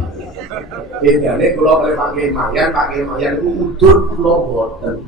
Bedane kula oleh Pak Kiai Mayan itu udut kula boten.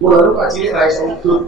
Kula itu kacile ra iso udut.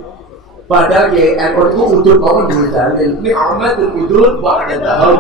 Padahal kiai NU itu udut kok duwe dalil. Ini Ahmad udut wa ada tahu.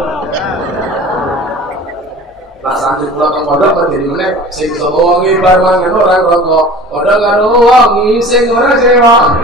Lah santri kula kang pondok kok dadi meneh sing iso wongi bar mangan ora rokok. Padha karo wong sing ora sewa.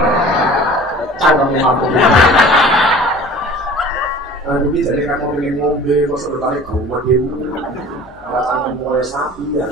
Cangkem mampu. Ini jadi kamu pengen ngombe, kok sebenarnya gawat dia alasan mulai sapi ya.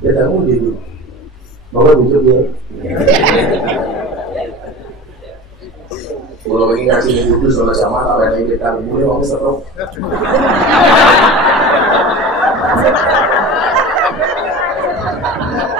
Ya kamu dulu, bawa bujuk ya. Kalau pengen ngasih bujuk soal sama, tak ada yang kita mulai mau setruk.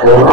Orang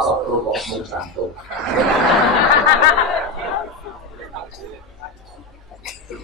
satu kok satu.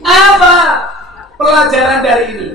Apa pelajaran dari ini?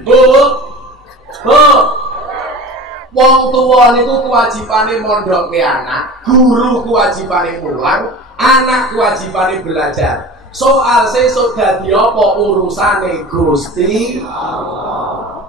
Wong tua niku kewajibane mondok ke anak, guru kewajibane mulang, anak kewajibane belajar. Soal sesuk dadi apa urusane Gusti Allah.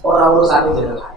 Ora urusane jenengan.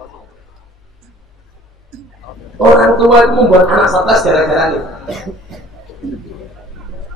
Orang tua itu membuat anak cerdas gara-gara ini.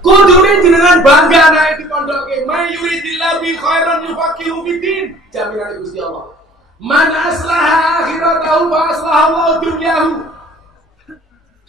Kudune jenengan bangga naik di pondoke. May yuridillahu bi khairan yufaqihu fiddin. Jaminan Gusti Allah. Man aslaha akhiratahu fa aslaha Allah dunyahu.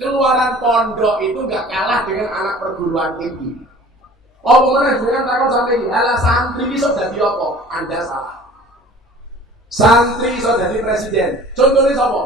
Keluaran pondok itu enggak kalah dengan anak perguruan tinggi. Apa meneh jenengan takon sampe iki, ala santri iso dadi apa? Anda salah. Santri iso dadi presiden. Contohnya sapa?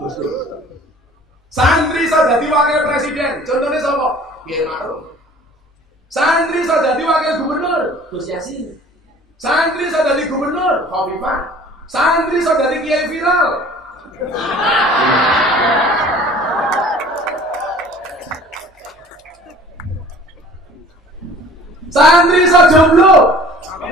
Gus Dur. Santri iso dadi wakil presiden. Contohnya sapa? Kiai Ma'ruf. Santri iso dadi wakil gubernur. Gus Yasin. Santri iso dadi gubernur. Khofifah. Santri iso dadi kiai viral. Santri iso jomblo.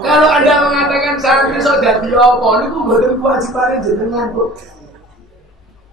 Kalau Anda mengatakan santri iso dadi apa, niku mboten kewajibane jenengan, Bu.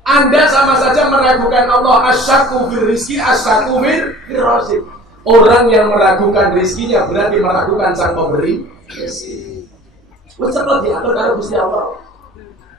Anda sama saja meragukan Allah. Asyakku fil rizki, asyakku fil razq. Orang yang meragukan rizkinya berarti meragukan sang pemberi rezeki. Wis cepet diatur karo Gusti Allah.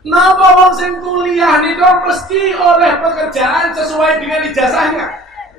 Napa wong sing kuliah niku mesti oleh pekerjaan sesuai dengan ijazahnya?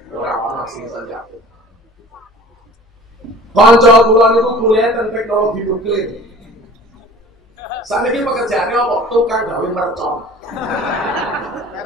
Ora ono sing saja. Kanca kula niku kuliah tentang teknologi nuklir. Saniki pekerjaannya apa? Tukang gawe mercon.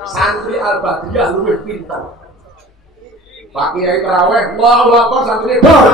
Santri Al-Badriyah luwih pinter. Pak Kiai Taraweh, Allahu Akbar santri bor.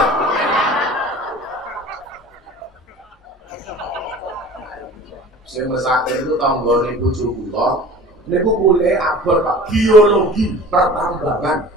Sing mesake itu tanggane bojo kula. Niku kuliah abot Pak, geologi pertambangan.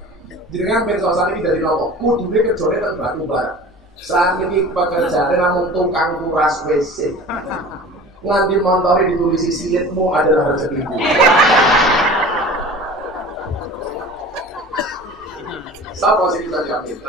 Jenengan pirsa saniki dadi napa? Kudune kerjane teng batu bara. Saniki pekerjaane namung tukang kuras WC. Nganti montore ditulisi silitmu adalah rezekimu. Sapa sing bisa yakin?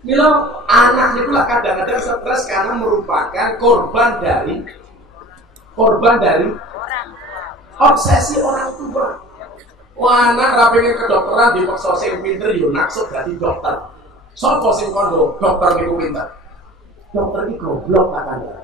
Milo anak itu lah kadang-kadang stres karena merupakan korban dari obsesi orang tua. Wah, anak rapingin kedokteran dipaksa sing pinter yo naksud dadi dokter. Sopo sing kondo dokter niku pinter? Dokter iki goblok katanya.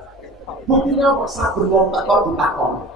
Buktinya kok saben wong teko ditakon.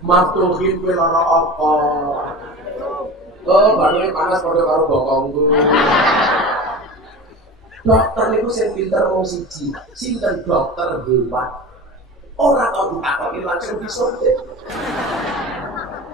Maftuhin kowe lara apa? Oh, badannya panas padha karo bokongku. Dokter niku sing pinter wong siji, sinten dokter hewan. Ora tau ditakoki langsung disuntik.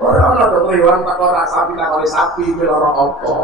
Ora ana dokter hewan takoni sapi lara apa.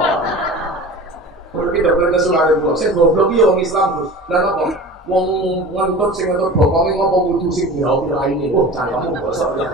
Kuwi dokter kesulane kula, sing goblok iki wong Islam, Gus. Lah napa? Wong ngentut sing ngentut bokonge ngopo kudu sing diraine. Wah, cangkemmu bosok ya.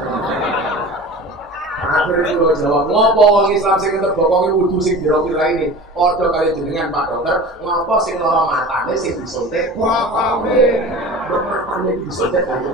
Akhirnya kula jawab, ngopo wong Islam sing ngentut bokonge kudu sing diraine? Padha kali jenengan Pak Dokter, ngopo sing lara matane sing disuntik? Bokonge. Matane disuntik kaya.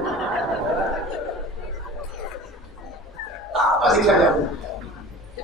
Apa sih kaya?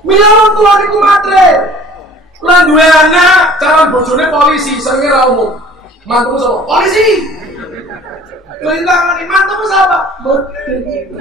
Mila orang tua niku matre. Lah duwe anak, calon bojone polisi, seringe ra umum. Mantumu sapa? Polisi. Lintangane mantumu sapa? Modin.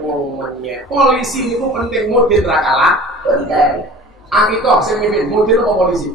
Oh, menyek. Polisi niku penting, modin ra kalah. Penting. Akitoh sing mimpin modin apa polisi?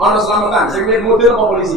Ana selamatan sing mimpin modin apa polisi?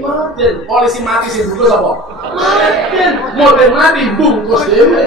Modin. Polisi mati sing bungkus apa? Modin. Modin mati bungkus dhewe.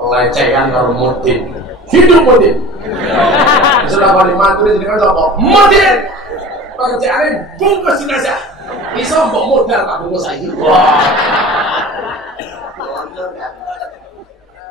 Pelecehan karo modin. Hidup modin. Sudah balik mantu jadi kan apa? Modin. Pekerjaane bungkus jenazah. Iso mbok modal tak bungkus saiki.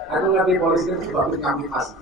Aku ngerti polisi itu babin kamtimas.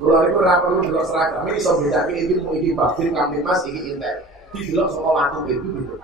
Kulo niku ora perlu delok seragam, iso bedake iki babin kamtimas iki intel. Didelok saka watu itu gitu.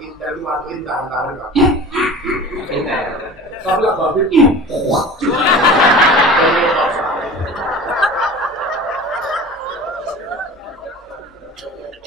Intel watu intel. Tapi lah babin kuat.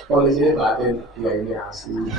Polisi ini batin, ya ini asli.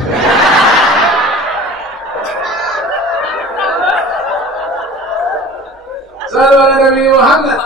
Sallallahu Nabi Muhammad.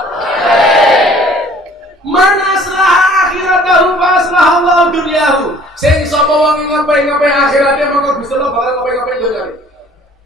Man aslaha akhiratahu fa aslaha Allah dunyahu. Sing sapa wong ngapain akhirate monggo Gusti Allah bakal ngapain dunyane.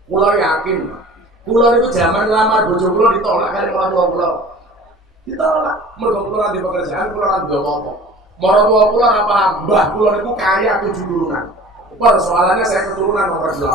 Kula yakin. Kula niku jaman lamar bojo kula ditolak kali orang tua kula. Ditolak. Mergo kula ra di pekerjaan, kula ra ndek apa-apa. Orang tua kula ra paham, mbah kula niku kaya 7 turunan. Persoalannya saya keturunan nomor 8.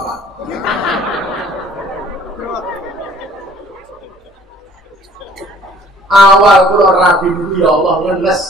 Awal kula rabi dulu ya Allah ngeles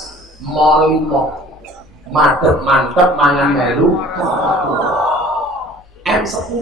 molimo. Mantep mangan melu. M10.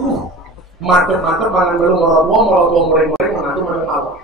Mantep mangan melu moro-moro mering-mering menantu meneng mawon.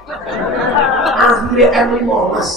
Akhire M15.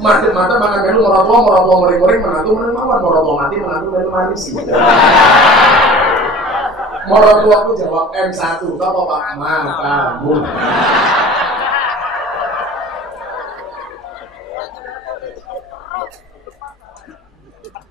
Mantep mangan melu moro-moro mering-mering menantu meneng mawon, moro mati menantu melu manis. Moro tuaku jawab M1, apa Pak? Makamu.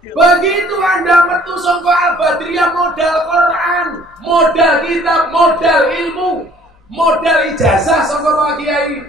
Begitu Anda metu sangka Al-Badriyah modal Quran, modal kitab, modal ilmu, modal ijazah sangka Pak Kiai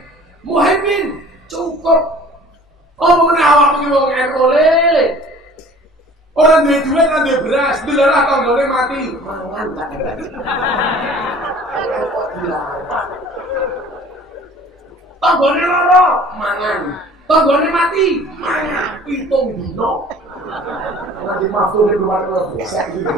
Muhaimin cukup. Oh menawa iki wong oleh. Orang duwe duit ora duwe beras, delalah tanggane mati. Mangan tak ada. Tanggane lara, mangan. Tanggane mati, mangan. Pitung dino. Nanti mafune keluar besek gitu.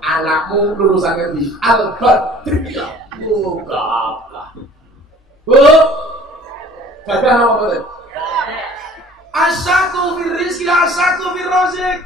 Anakmu lulusan di Al-Badriyah. Buka. Bu, gagah apa betul? Asyatu fil rizki, asyatu fil rozik.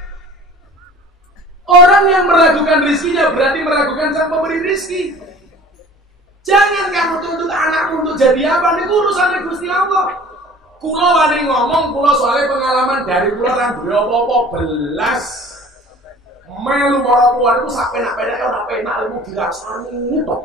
Orang yang meragukan rizkinya berarti meragukan sang pemberi rizki. Jangan kamu tuntut anakmu untuk jadi apa? Ini urusannya Gusti Allah. Kulo wani ngomong, kulo soalnya pengalaman dari kulo kan duwe apa-apa belas. Melu para tuan itu sak penak-penake ora penak ilmu dirasani to.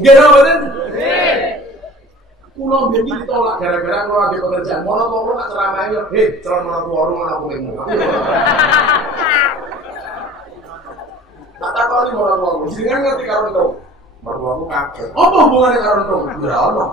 Nggih ora mboten? Nggih. Kulo mbiyen ditolak gara-gara kulo ada pekerjaan. Mono kulo tak ceramahi, ceramah warung ana kulimu. Tak takoni mono jenengan ngerti karo entuk. Mertuaku kaget. Apa hubungane karo entuk? Ya ono.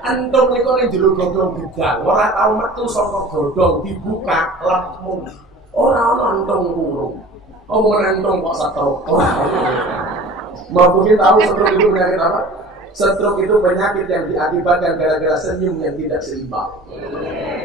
Entuk niku ning jero godhong gedang, ora tau metu saka godhong dibuka lempung. Ora ono entung kurung. Apa meneh entung kok setruk. Mbak Bukit tahu setruk itu penyakit apa? Stroke itu penyakit yang diakibatkan gara-gara senyum yang tidak seimbang.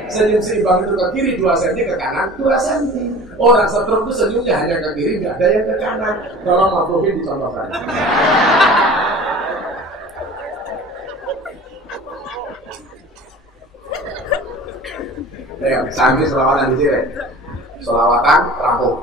Senyum seimbang itu ke kiri 2 cm, ke kanan 2 cm. Orang stroke itu senyumnya hanya ke kiri, nggak ada yang ke kanan. Tolong Mas Bobi dicontohkan. Ya, sambil selawatan di sini. Selawatan rampung.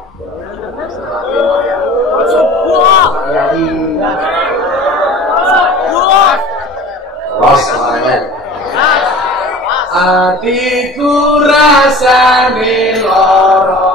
Hatiku rasane loro,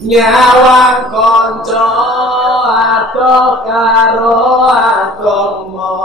nyawang konco atau karo agama.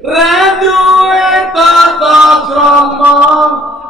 Raduwe tata krama,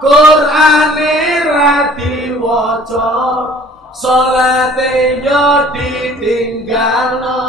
Qur'ane ra diwaca, salate yo ditinggalno.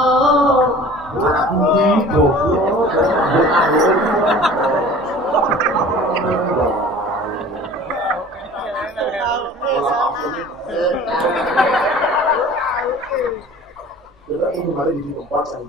Ini kemarin di tempat saya.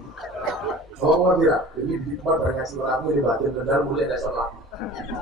Oh tidak, ini di tempat banyak suratmu di bagian kendal mulai ada sholat.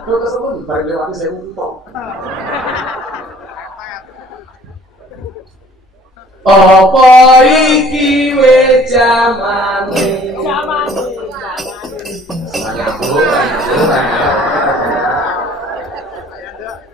Kalau tersebut barang lewati saya ngumpul. Apa iki we jamane?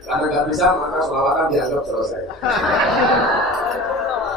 Karena nggak bisa maka selawatan dianggap selesai.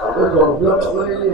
Aku goblok coba ini.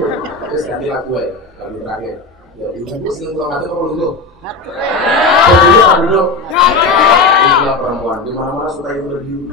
Terus ganti lagu ya, lagu terakhir. Ya ibu sering pulang ngatur kalau dulu. Jadi apa dulu? Inilah perempuan di mana-mana suka yang lebih.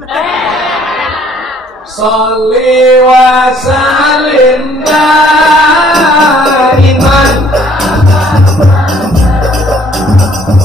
Sholli wa sallim daiman.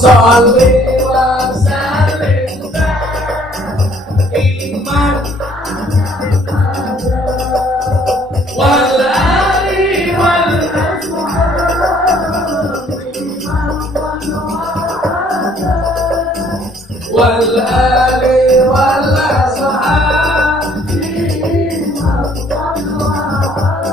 Sholli wa sallim daiman. Wal ali wal wal ali wal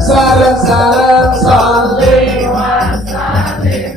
salam salam sholli wa sallim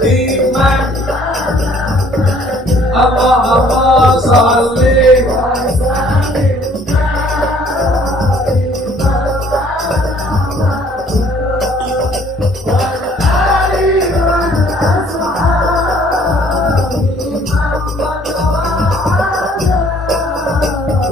daiman. Allah Allah sholli wa sallim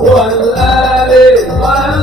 wal ali wal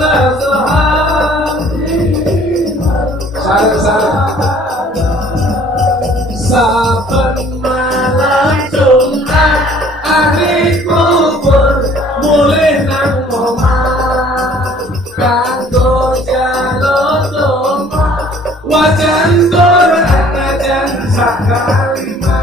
saben malam Jumat hari kubur mulih nang omah kanggo jaluk donga wajan Quran sakalima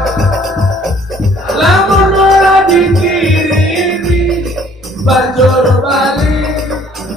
lamun ora dikirimi banjur bali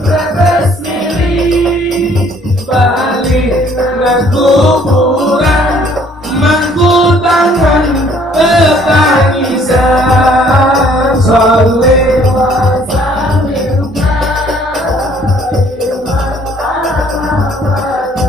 rebes milih bali nang kuburan mangku tangan tangisan sholli wa sallim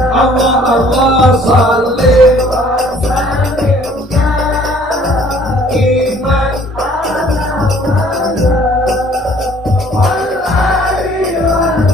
Allah Allah sholli wa sallim iman wal ali wal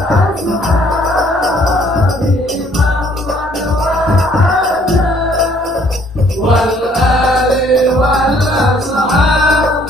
wal ali wal ashab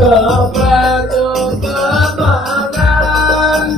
kepada kemenangan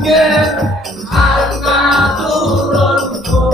anak turunku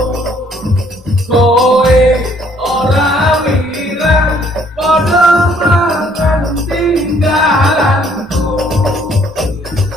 kowe ora wirang padha makan tinggalanku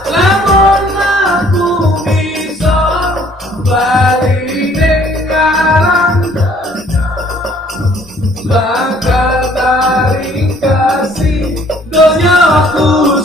lamun aku bisa bali ning karang bakal tarik kasih donyaku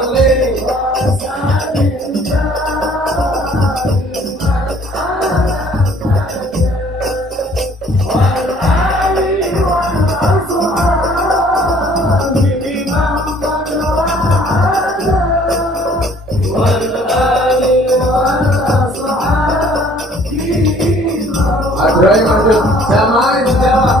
Aduh, lanjut. Jamaah dijawab.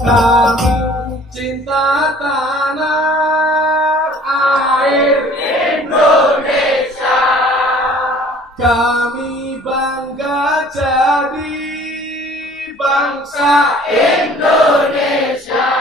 Kami cinta tanah air Indonesia. Kami bangga jadi bangsa Indonesia.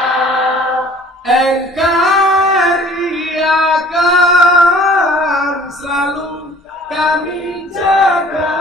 NKRI akan selalu kami jaga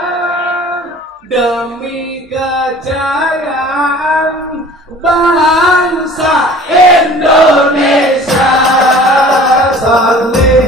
demi kejayaan bangsa Indonesia. Salih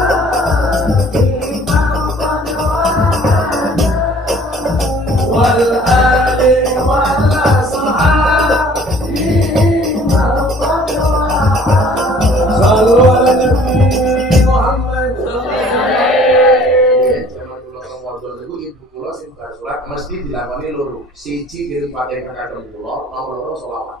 mesti dilakoni loro. Siji kirim Fatihah kagem kula, nomor loro selawat.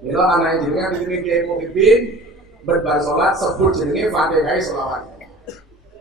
Mila anak jenengan dikirim Kiai Muhyiddin berbar salat sebut jenenge Fatihah selawat.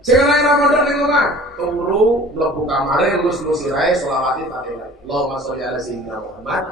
Jangan lain Ramadan ning omah, turu mlebu kamare lulus-lulus sirahe selawati Fatihah. Allahumma sholli ala sayyidina Muhammad.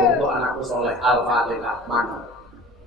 Muga anakku saleh Al-Fatihah. Mantap.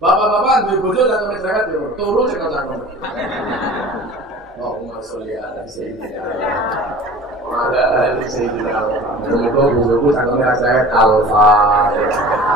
Bapak-bapak duwe bojo tak kene cerewet yo. Turu cekak-cekak. Allahumma sholli ala sayyidina Muhammad. Ala ali sayyidina Muhammad. Muga bojoku cangkeme cerewet Al-Fatihah.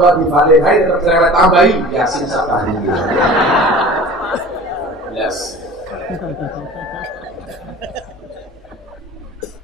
Kok di Fatihah tetap cerewet tambahi Yasin Sabari. Yes.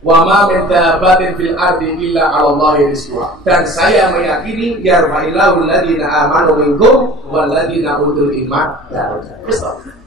Wa ma min dabbatin fil ardi illa 'ala Allahi rizquha. Dan saya meyakini yarfa'illahu alladziina aamanu minkum wal ladziina utul ilma darajat.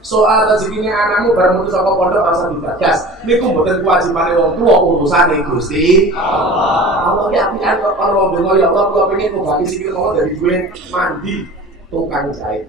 Soal rezekine anakmu bar metu saka pondok rasa dibagas. Niku mboten kewajibane wong tuwa, urusane Gusti Allah. Allah ya pian kok karo donga ya Allah kula pengen ngobati sikil mau dari duit mandi tukang jahit.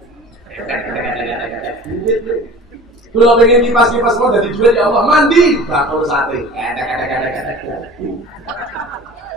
Kalau pengen kipas-kipas mau dari duit ya Allah mandi bakul sate.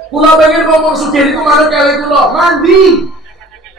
Kalau pengen ngomong sugih iku manut kali kula mandi.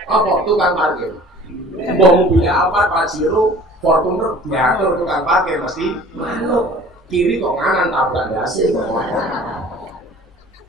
Apa tukang parkir. Wong punya apa Pajero, Fortuner diatur tukang parkir mesti manut. Kiri kok nganan tabrak hasil kok.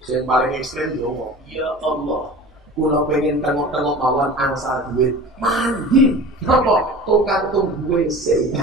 Sing paling ekstrem yo ya Allah. Kula pengen tengok-tengok mawon angsal duit mandi apa tukang tunggu WC.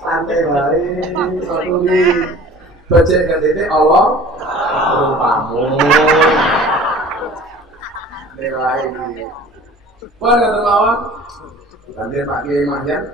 Santai wae aku iki becek katene Allah rupamu. Nilai iki. Pada terlawan nanti Pak Kiai Mahyan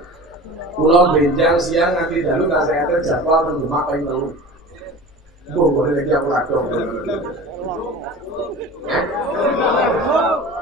pulau benjang siang nanti dahulu kesehatan jadwal menjemak paling telu. Boleh lagi aku lakukan.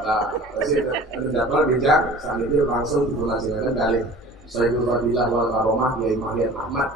Nah, masih jadwal benjang saat itu langsung dilaksanakan kali. Saya Fadilah wal Karomah Kiai Mahyan Ahmad.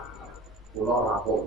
Pulau Rapor,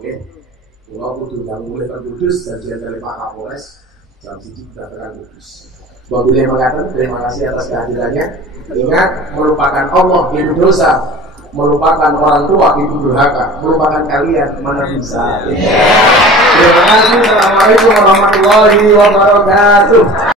pulau kudu yang mulai Kudus dan jenderal Pak Kapolres jam 7 datang Kudus. Wabillahi mengatakan terima kasih atas kehadirannya. Ingat melupakan Allah itu dosa. Melupakan orang tua itu durhaka, melupakan kalian mana bisa. Terima kasih. Assalamualaikum warahmatullahi wabarakatuh.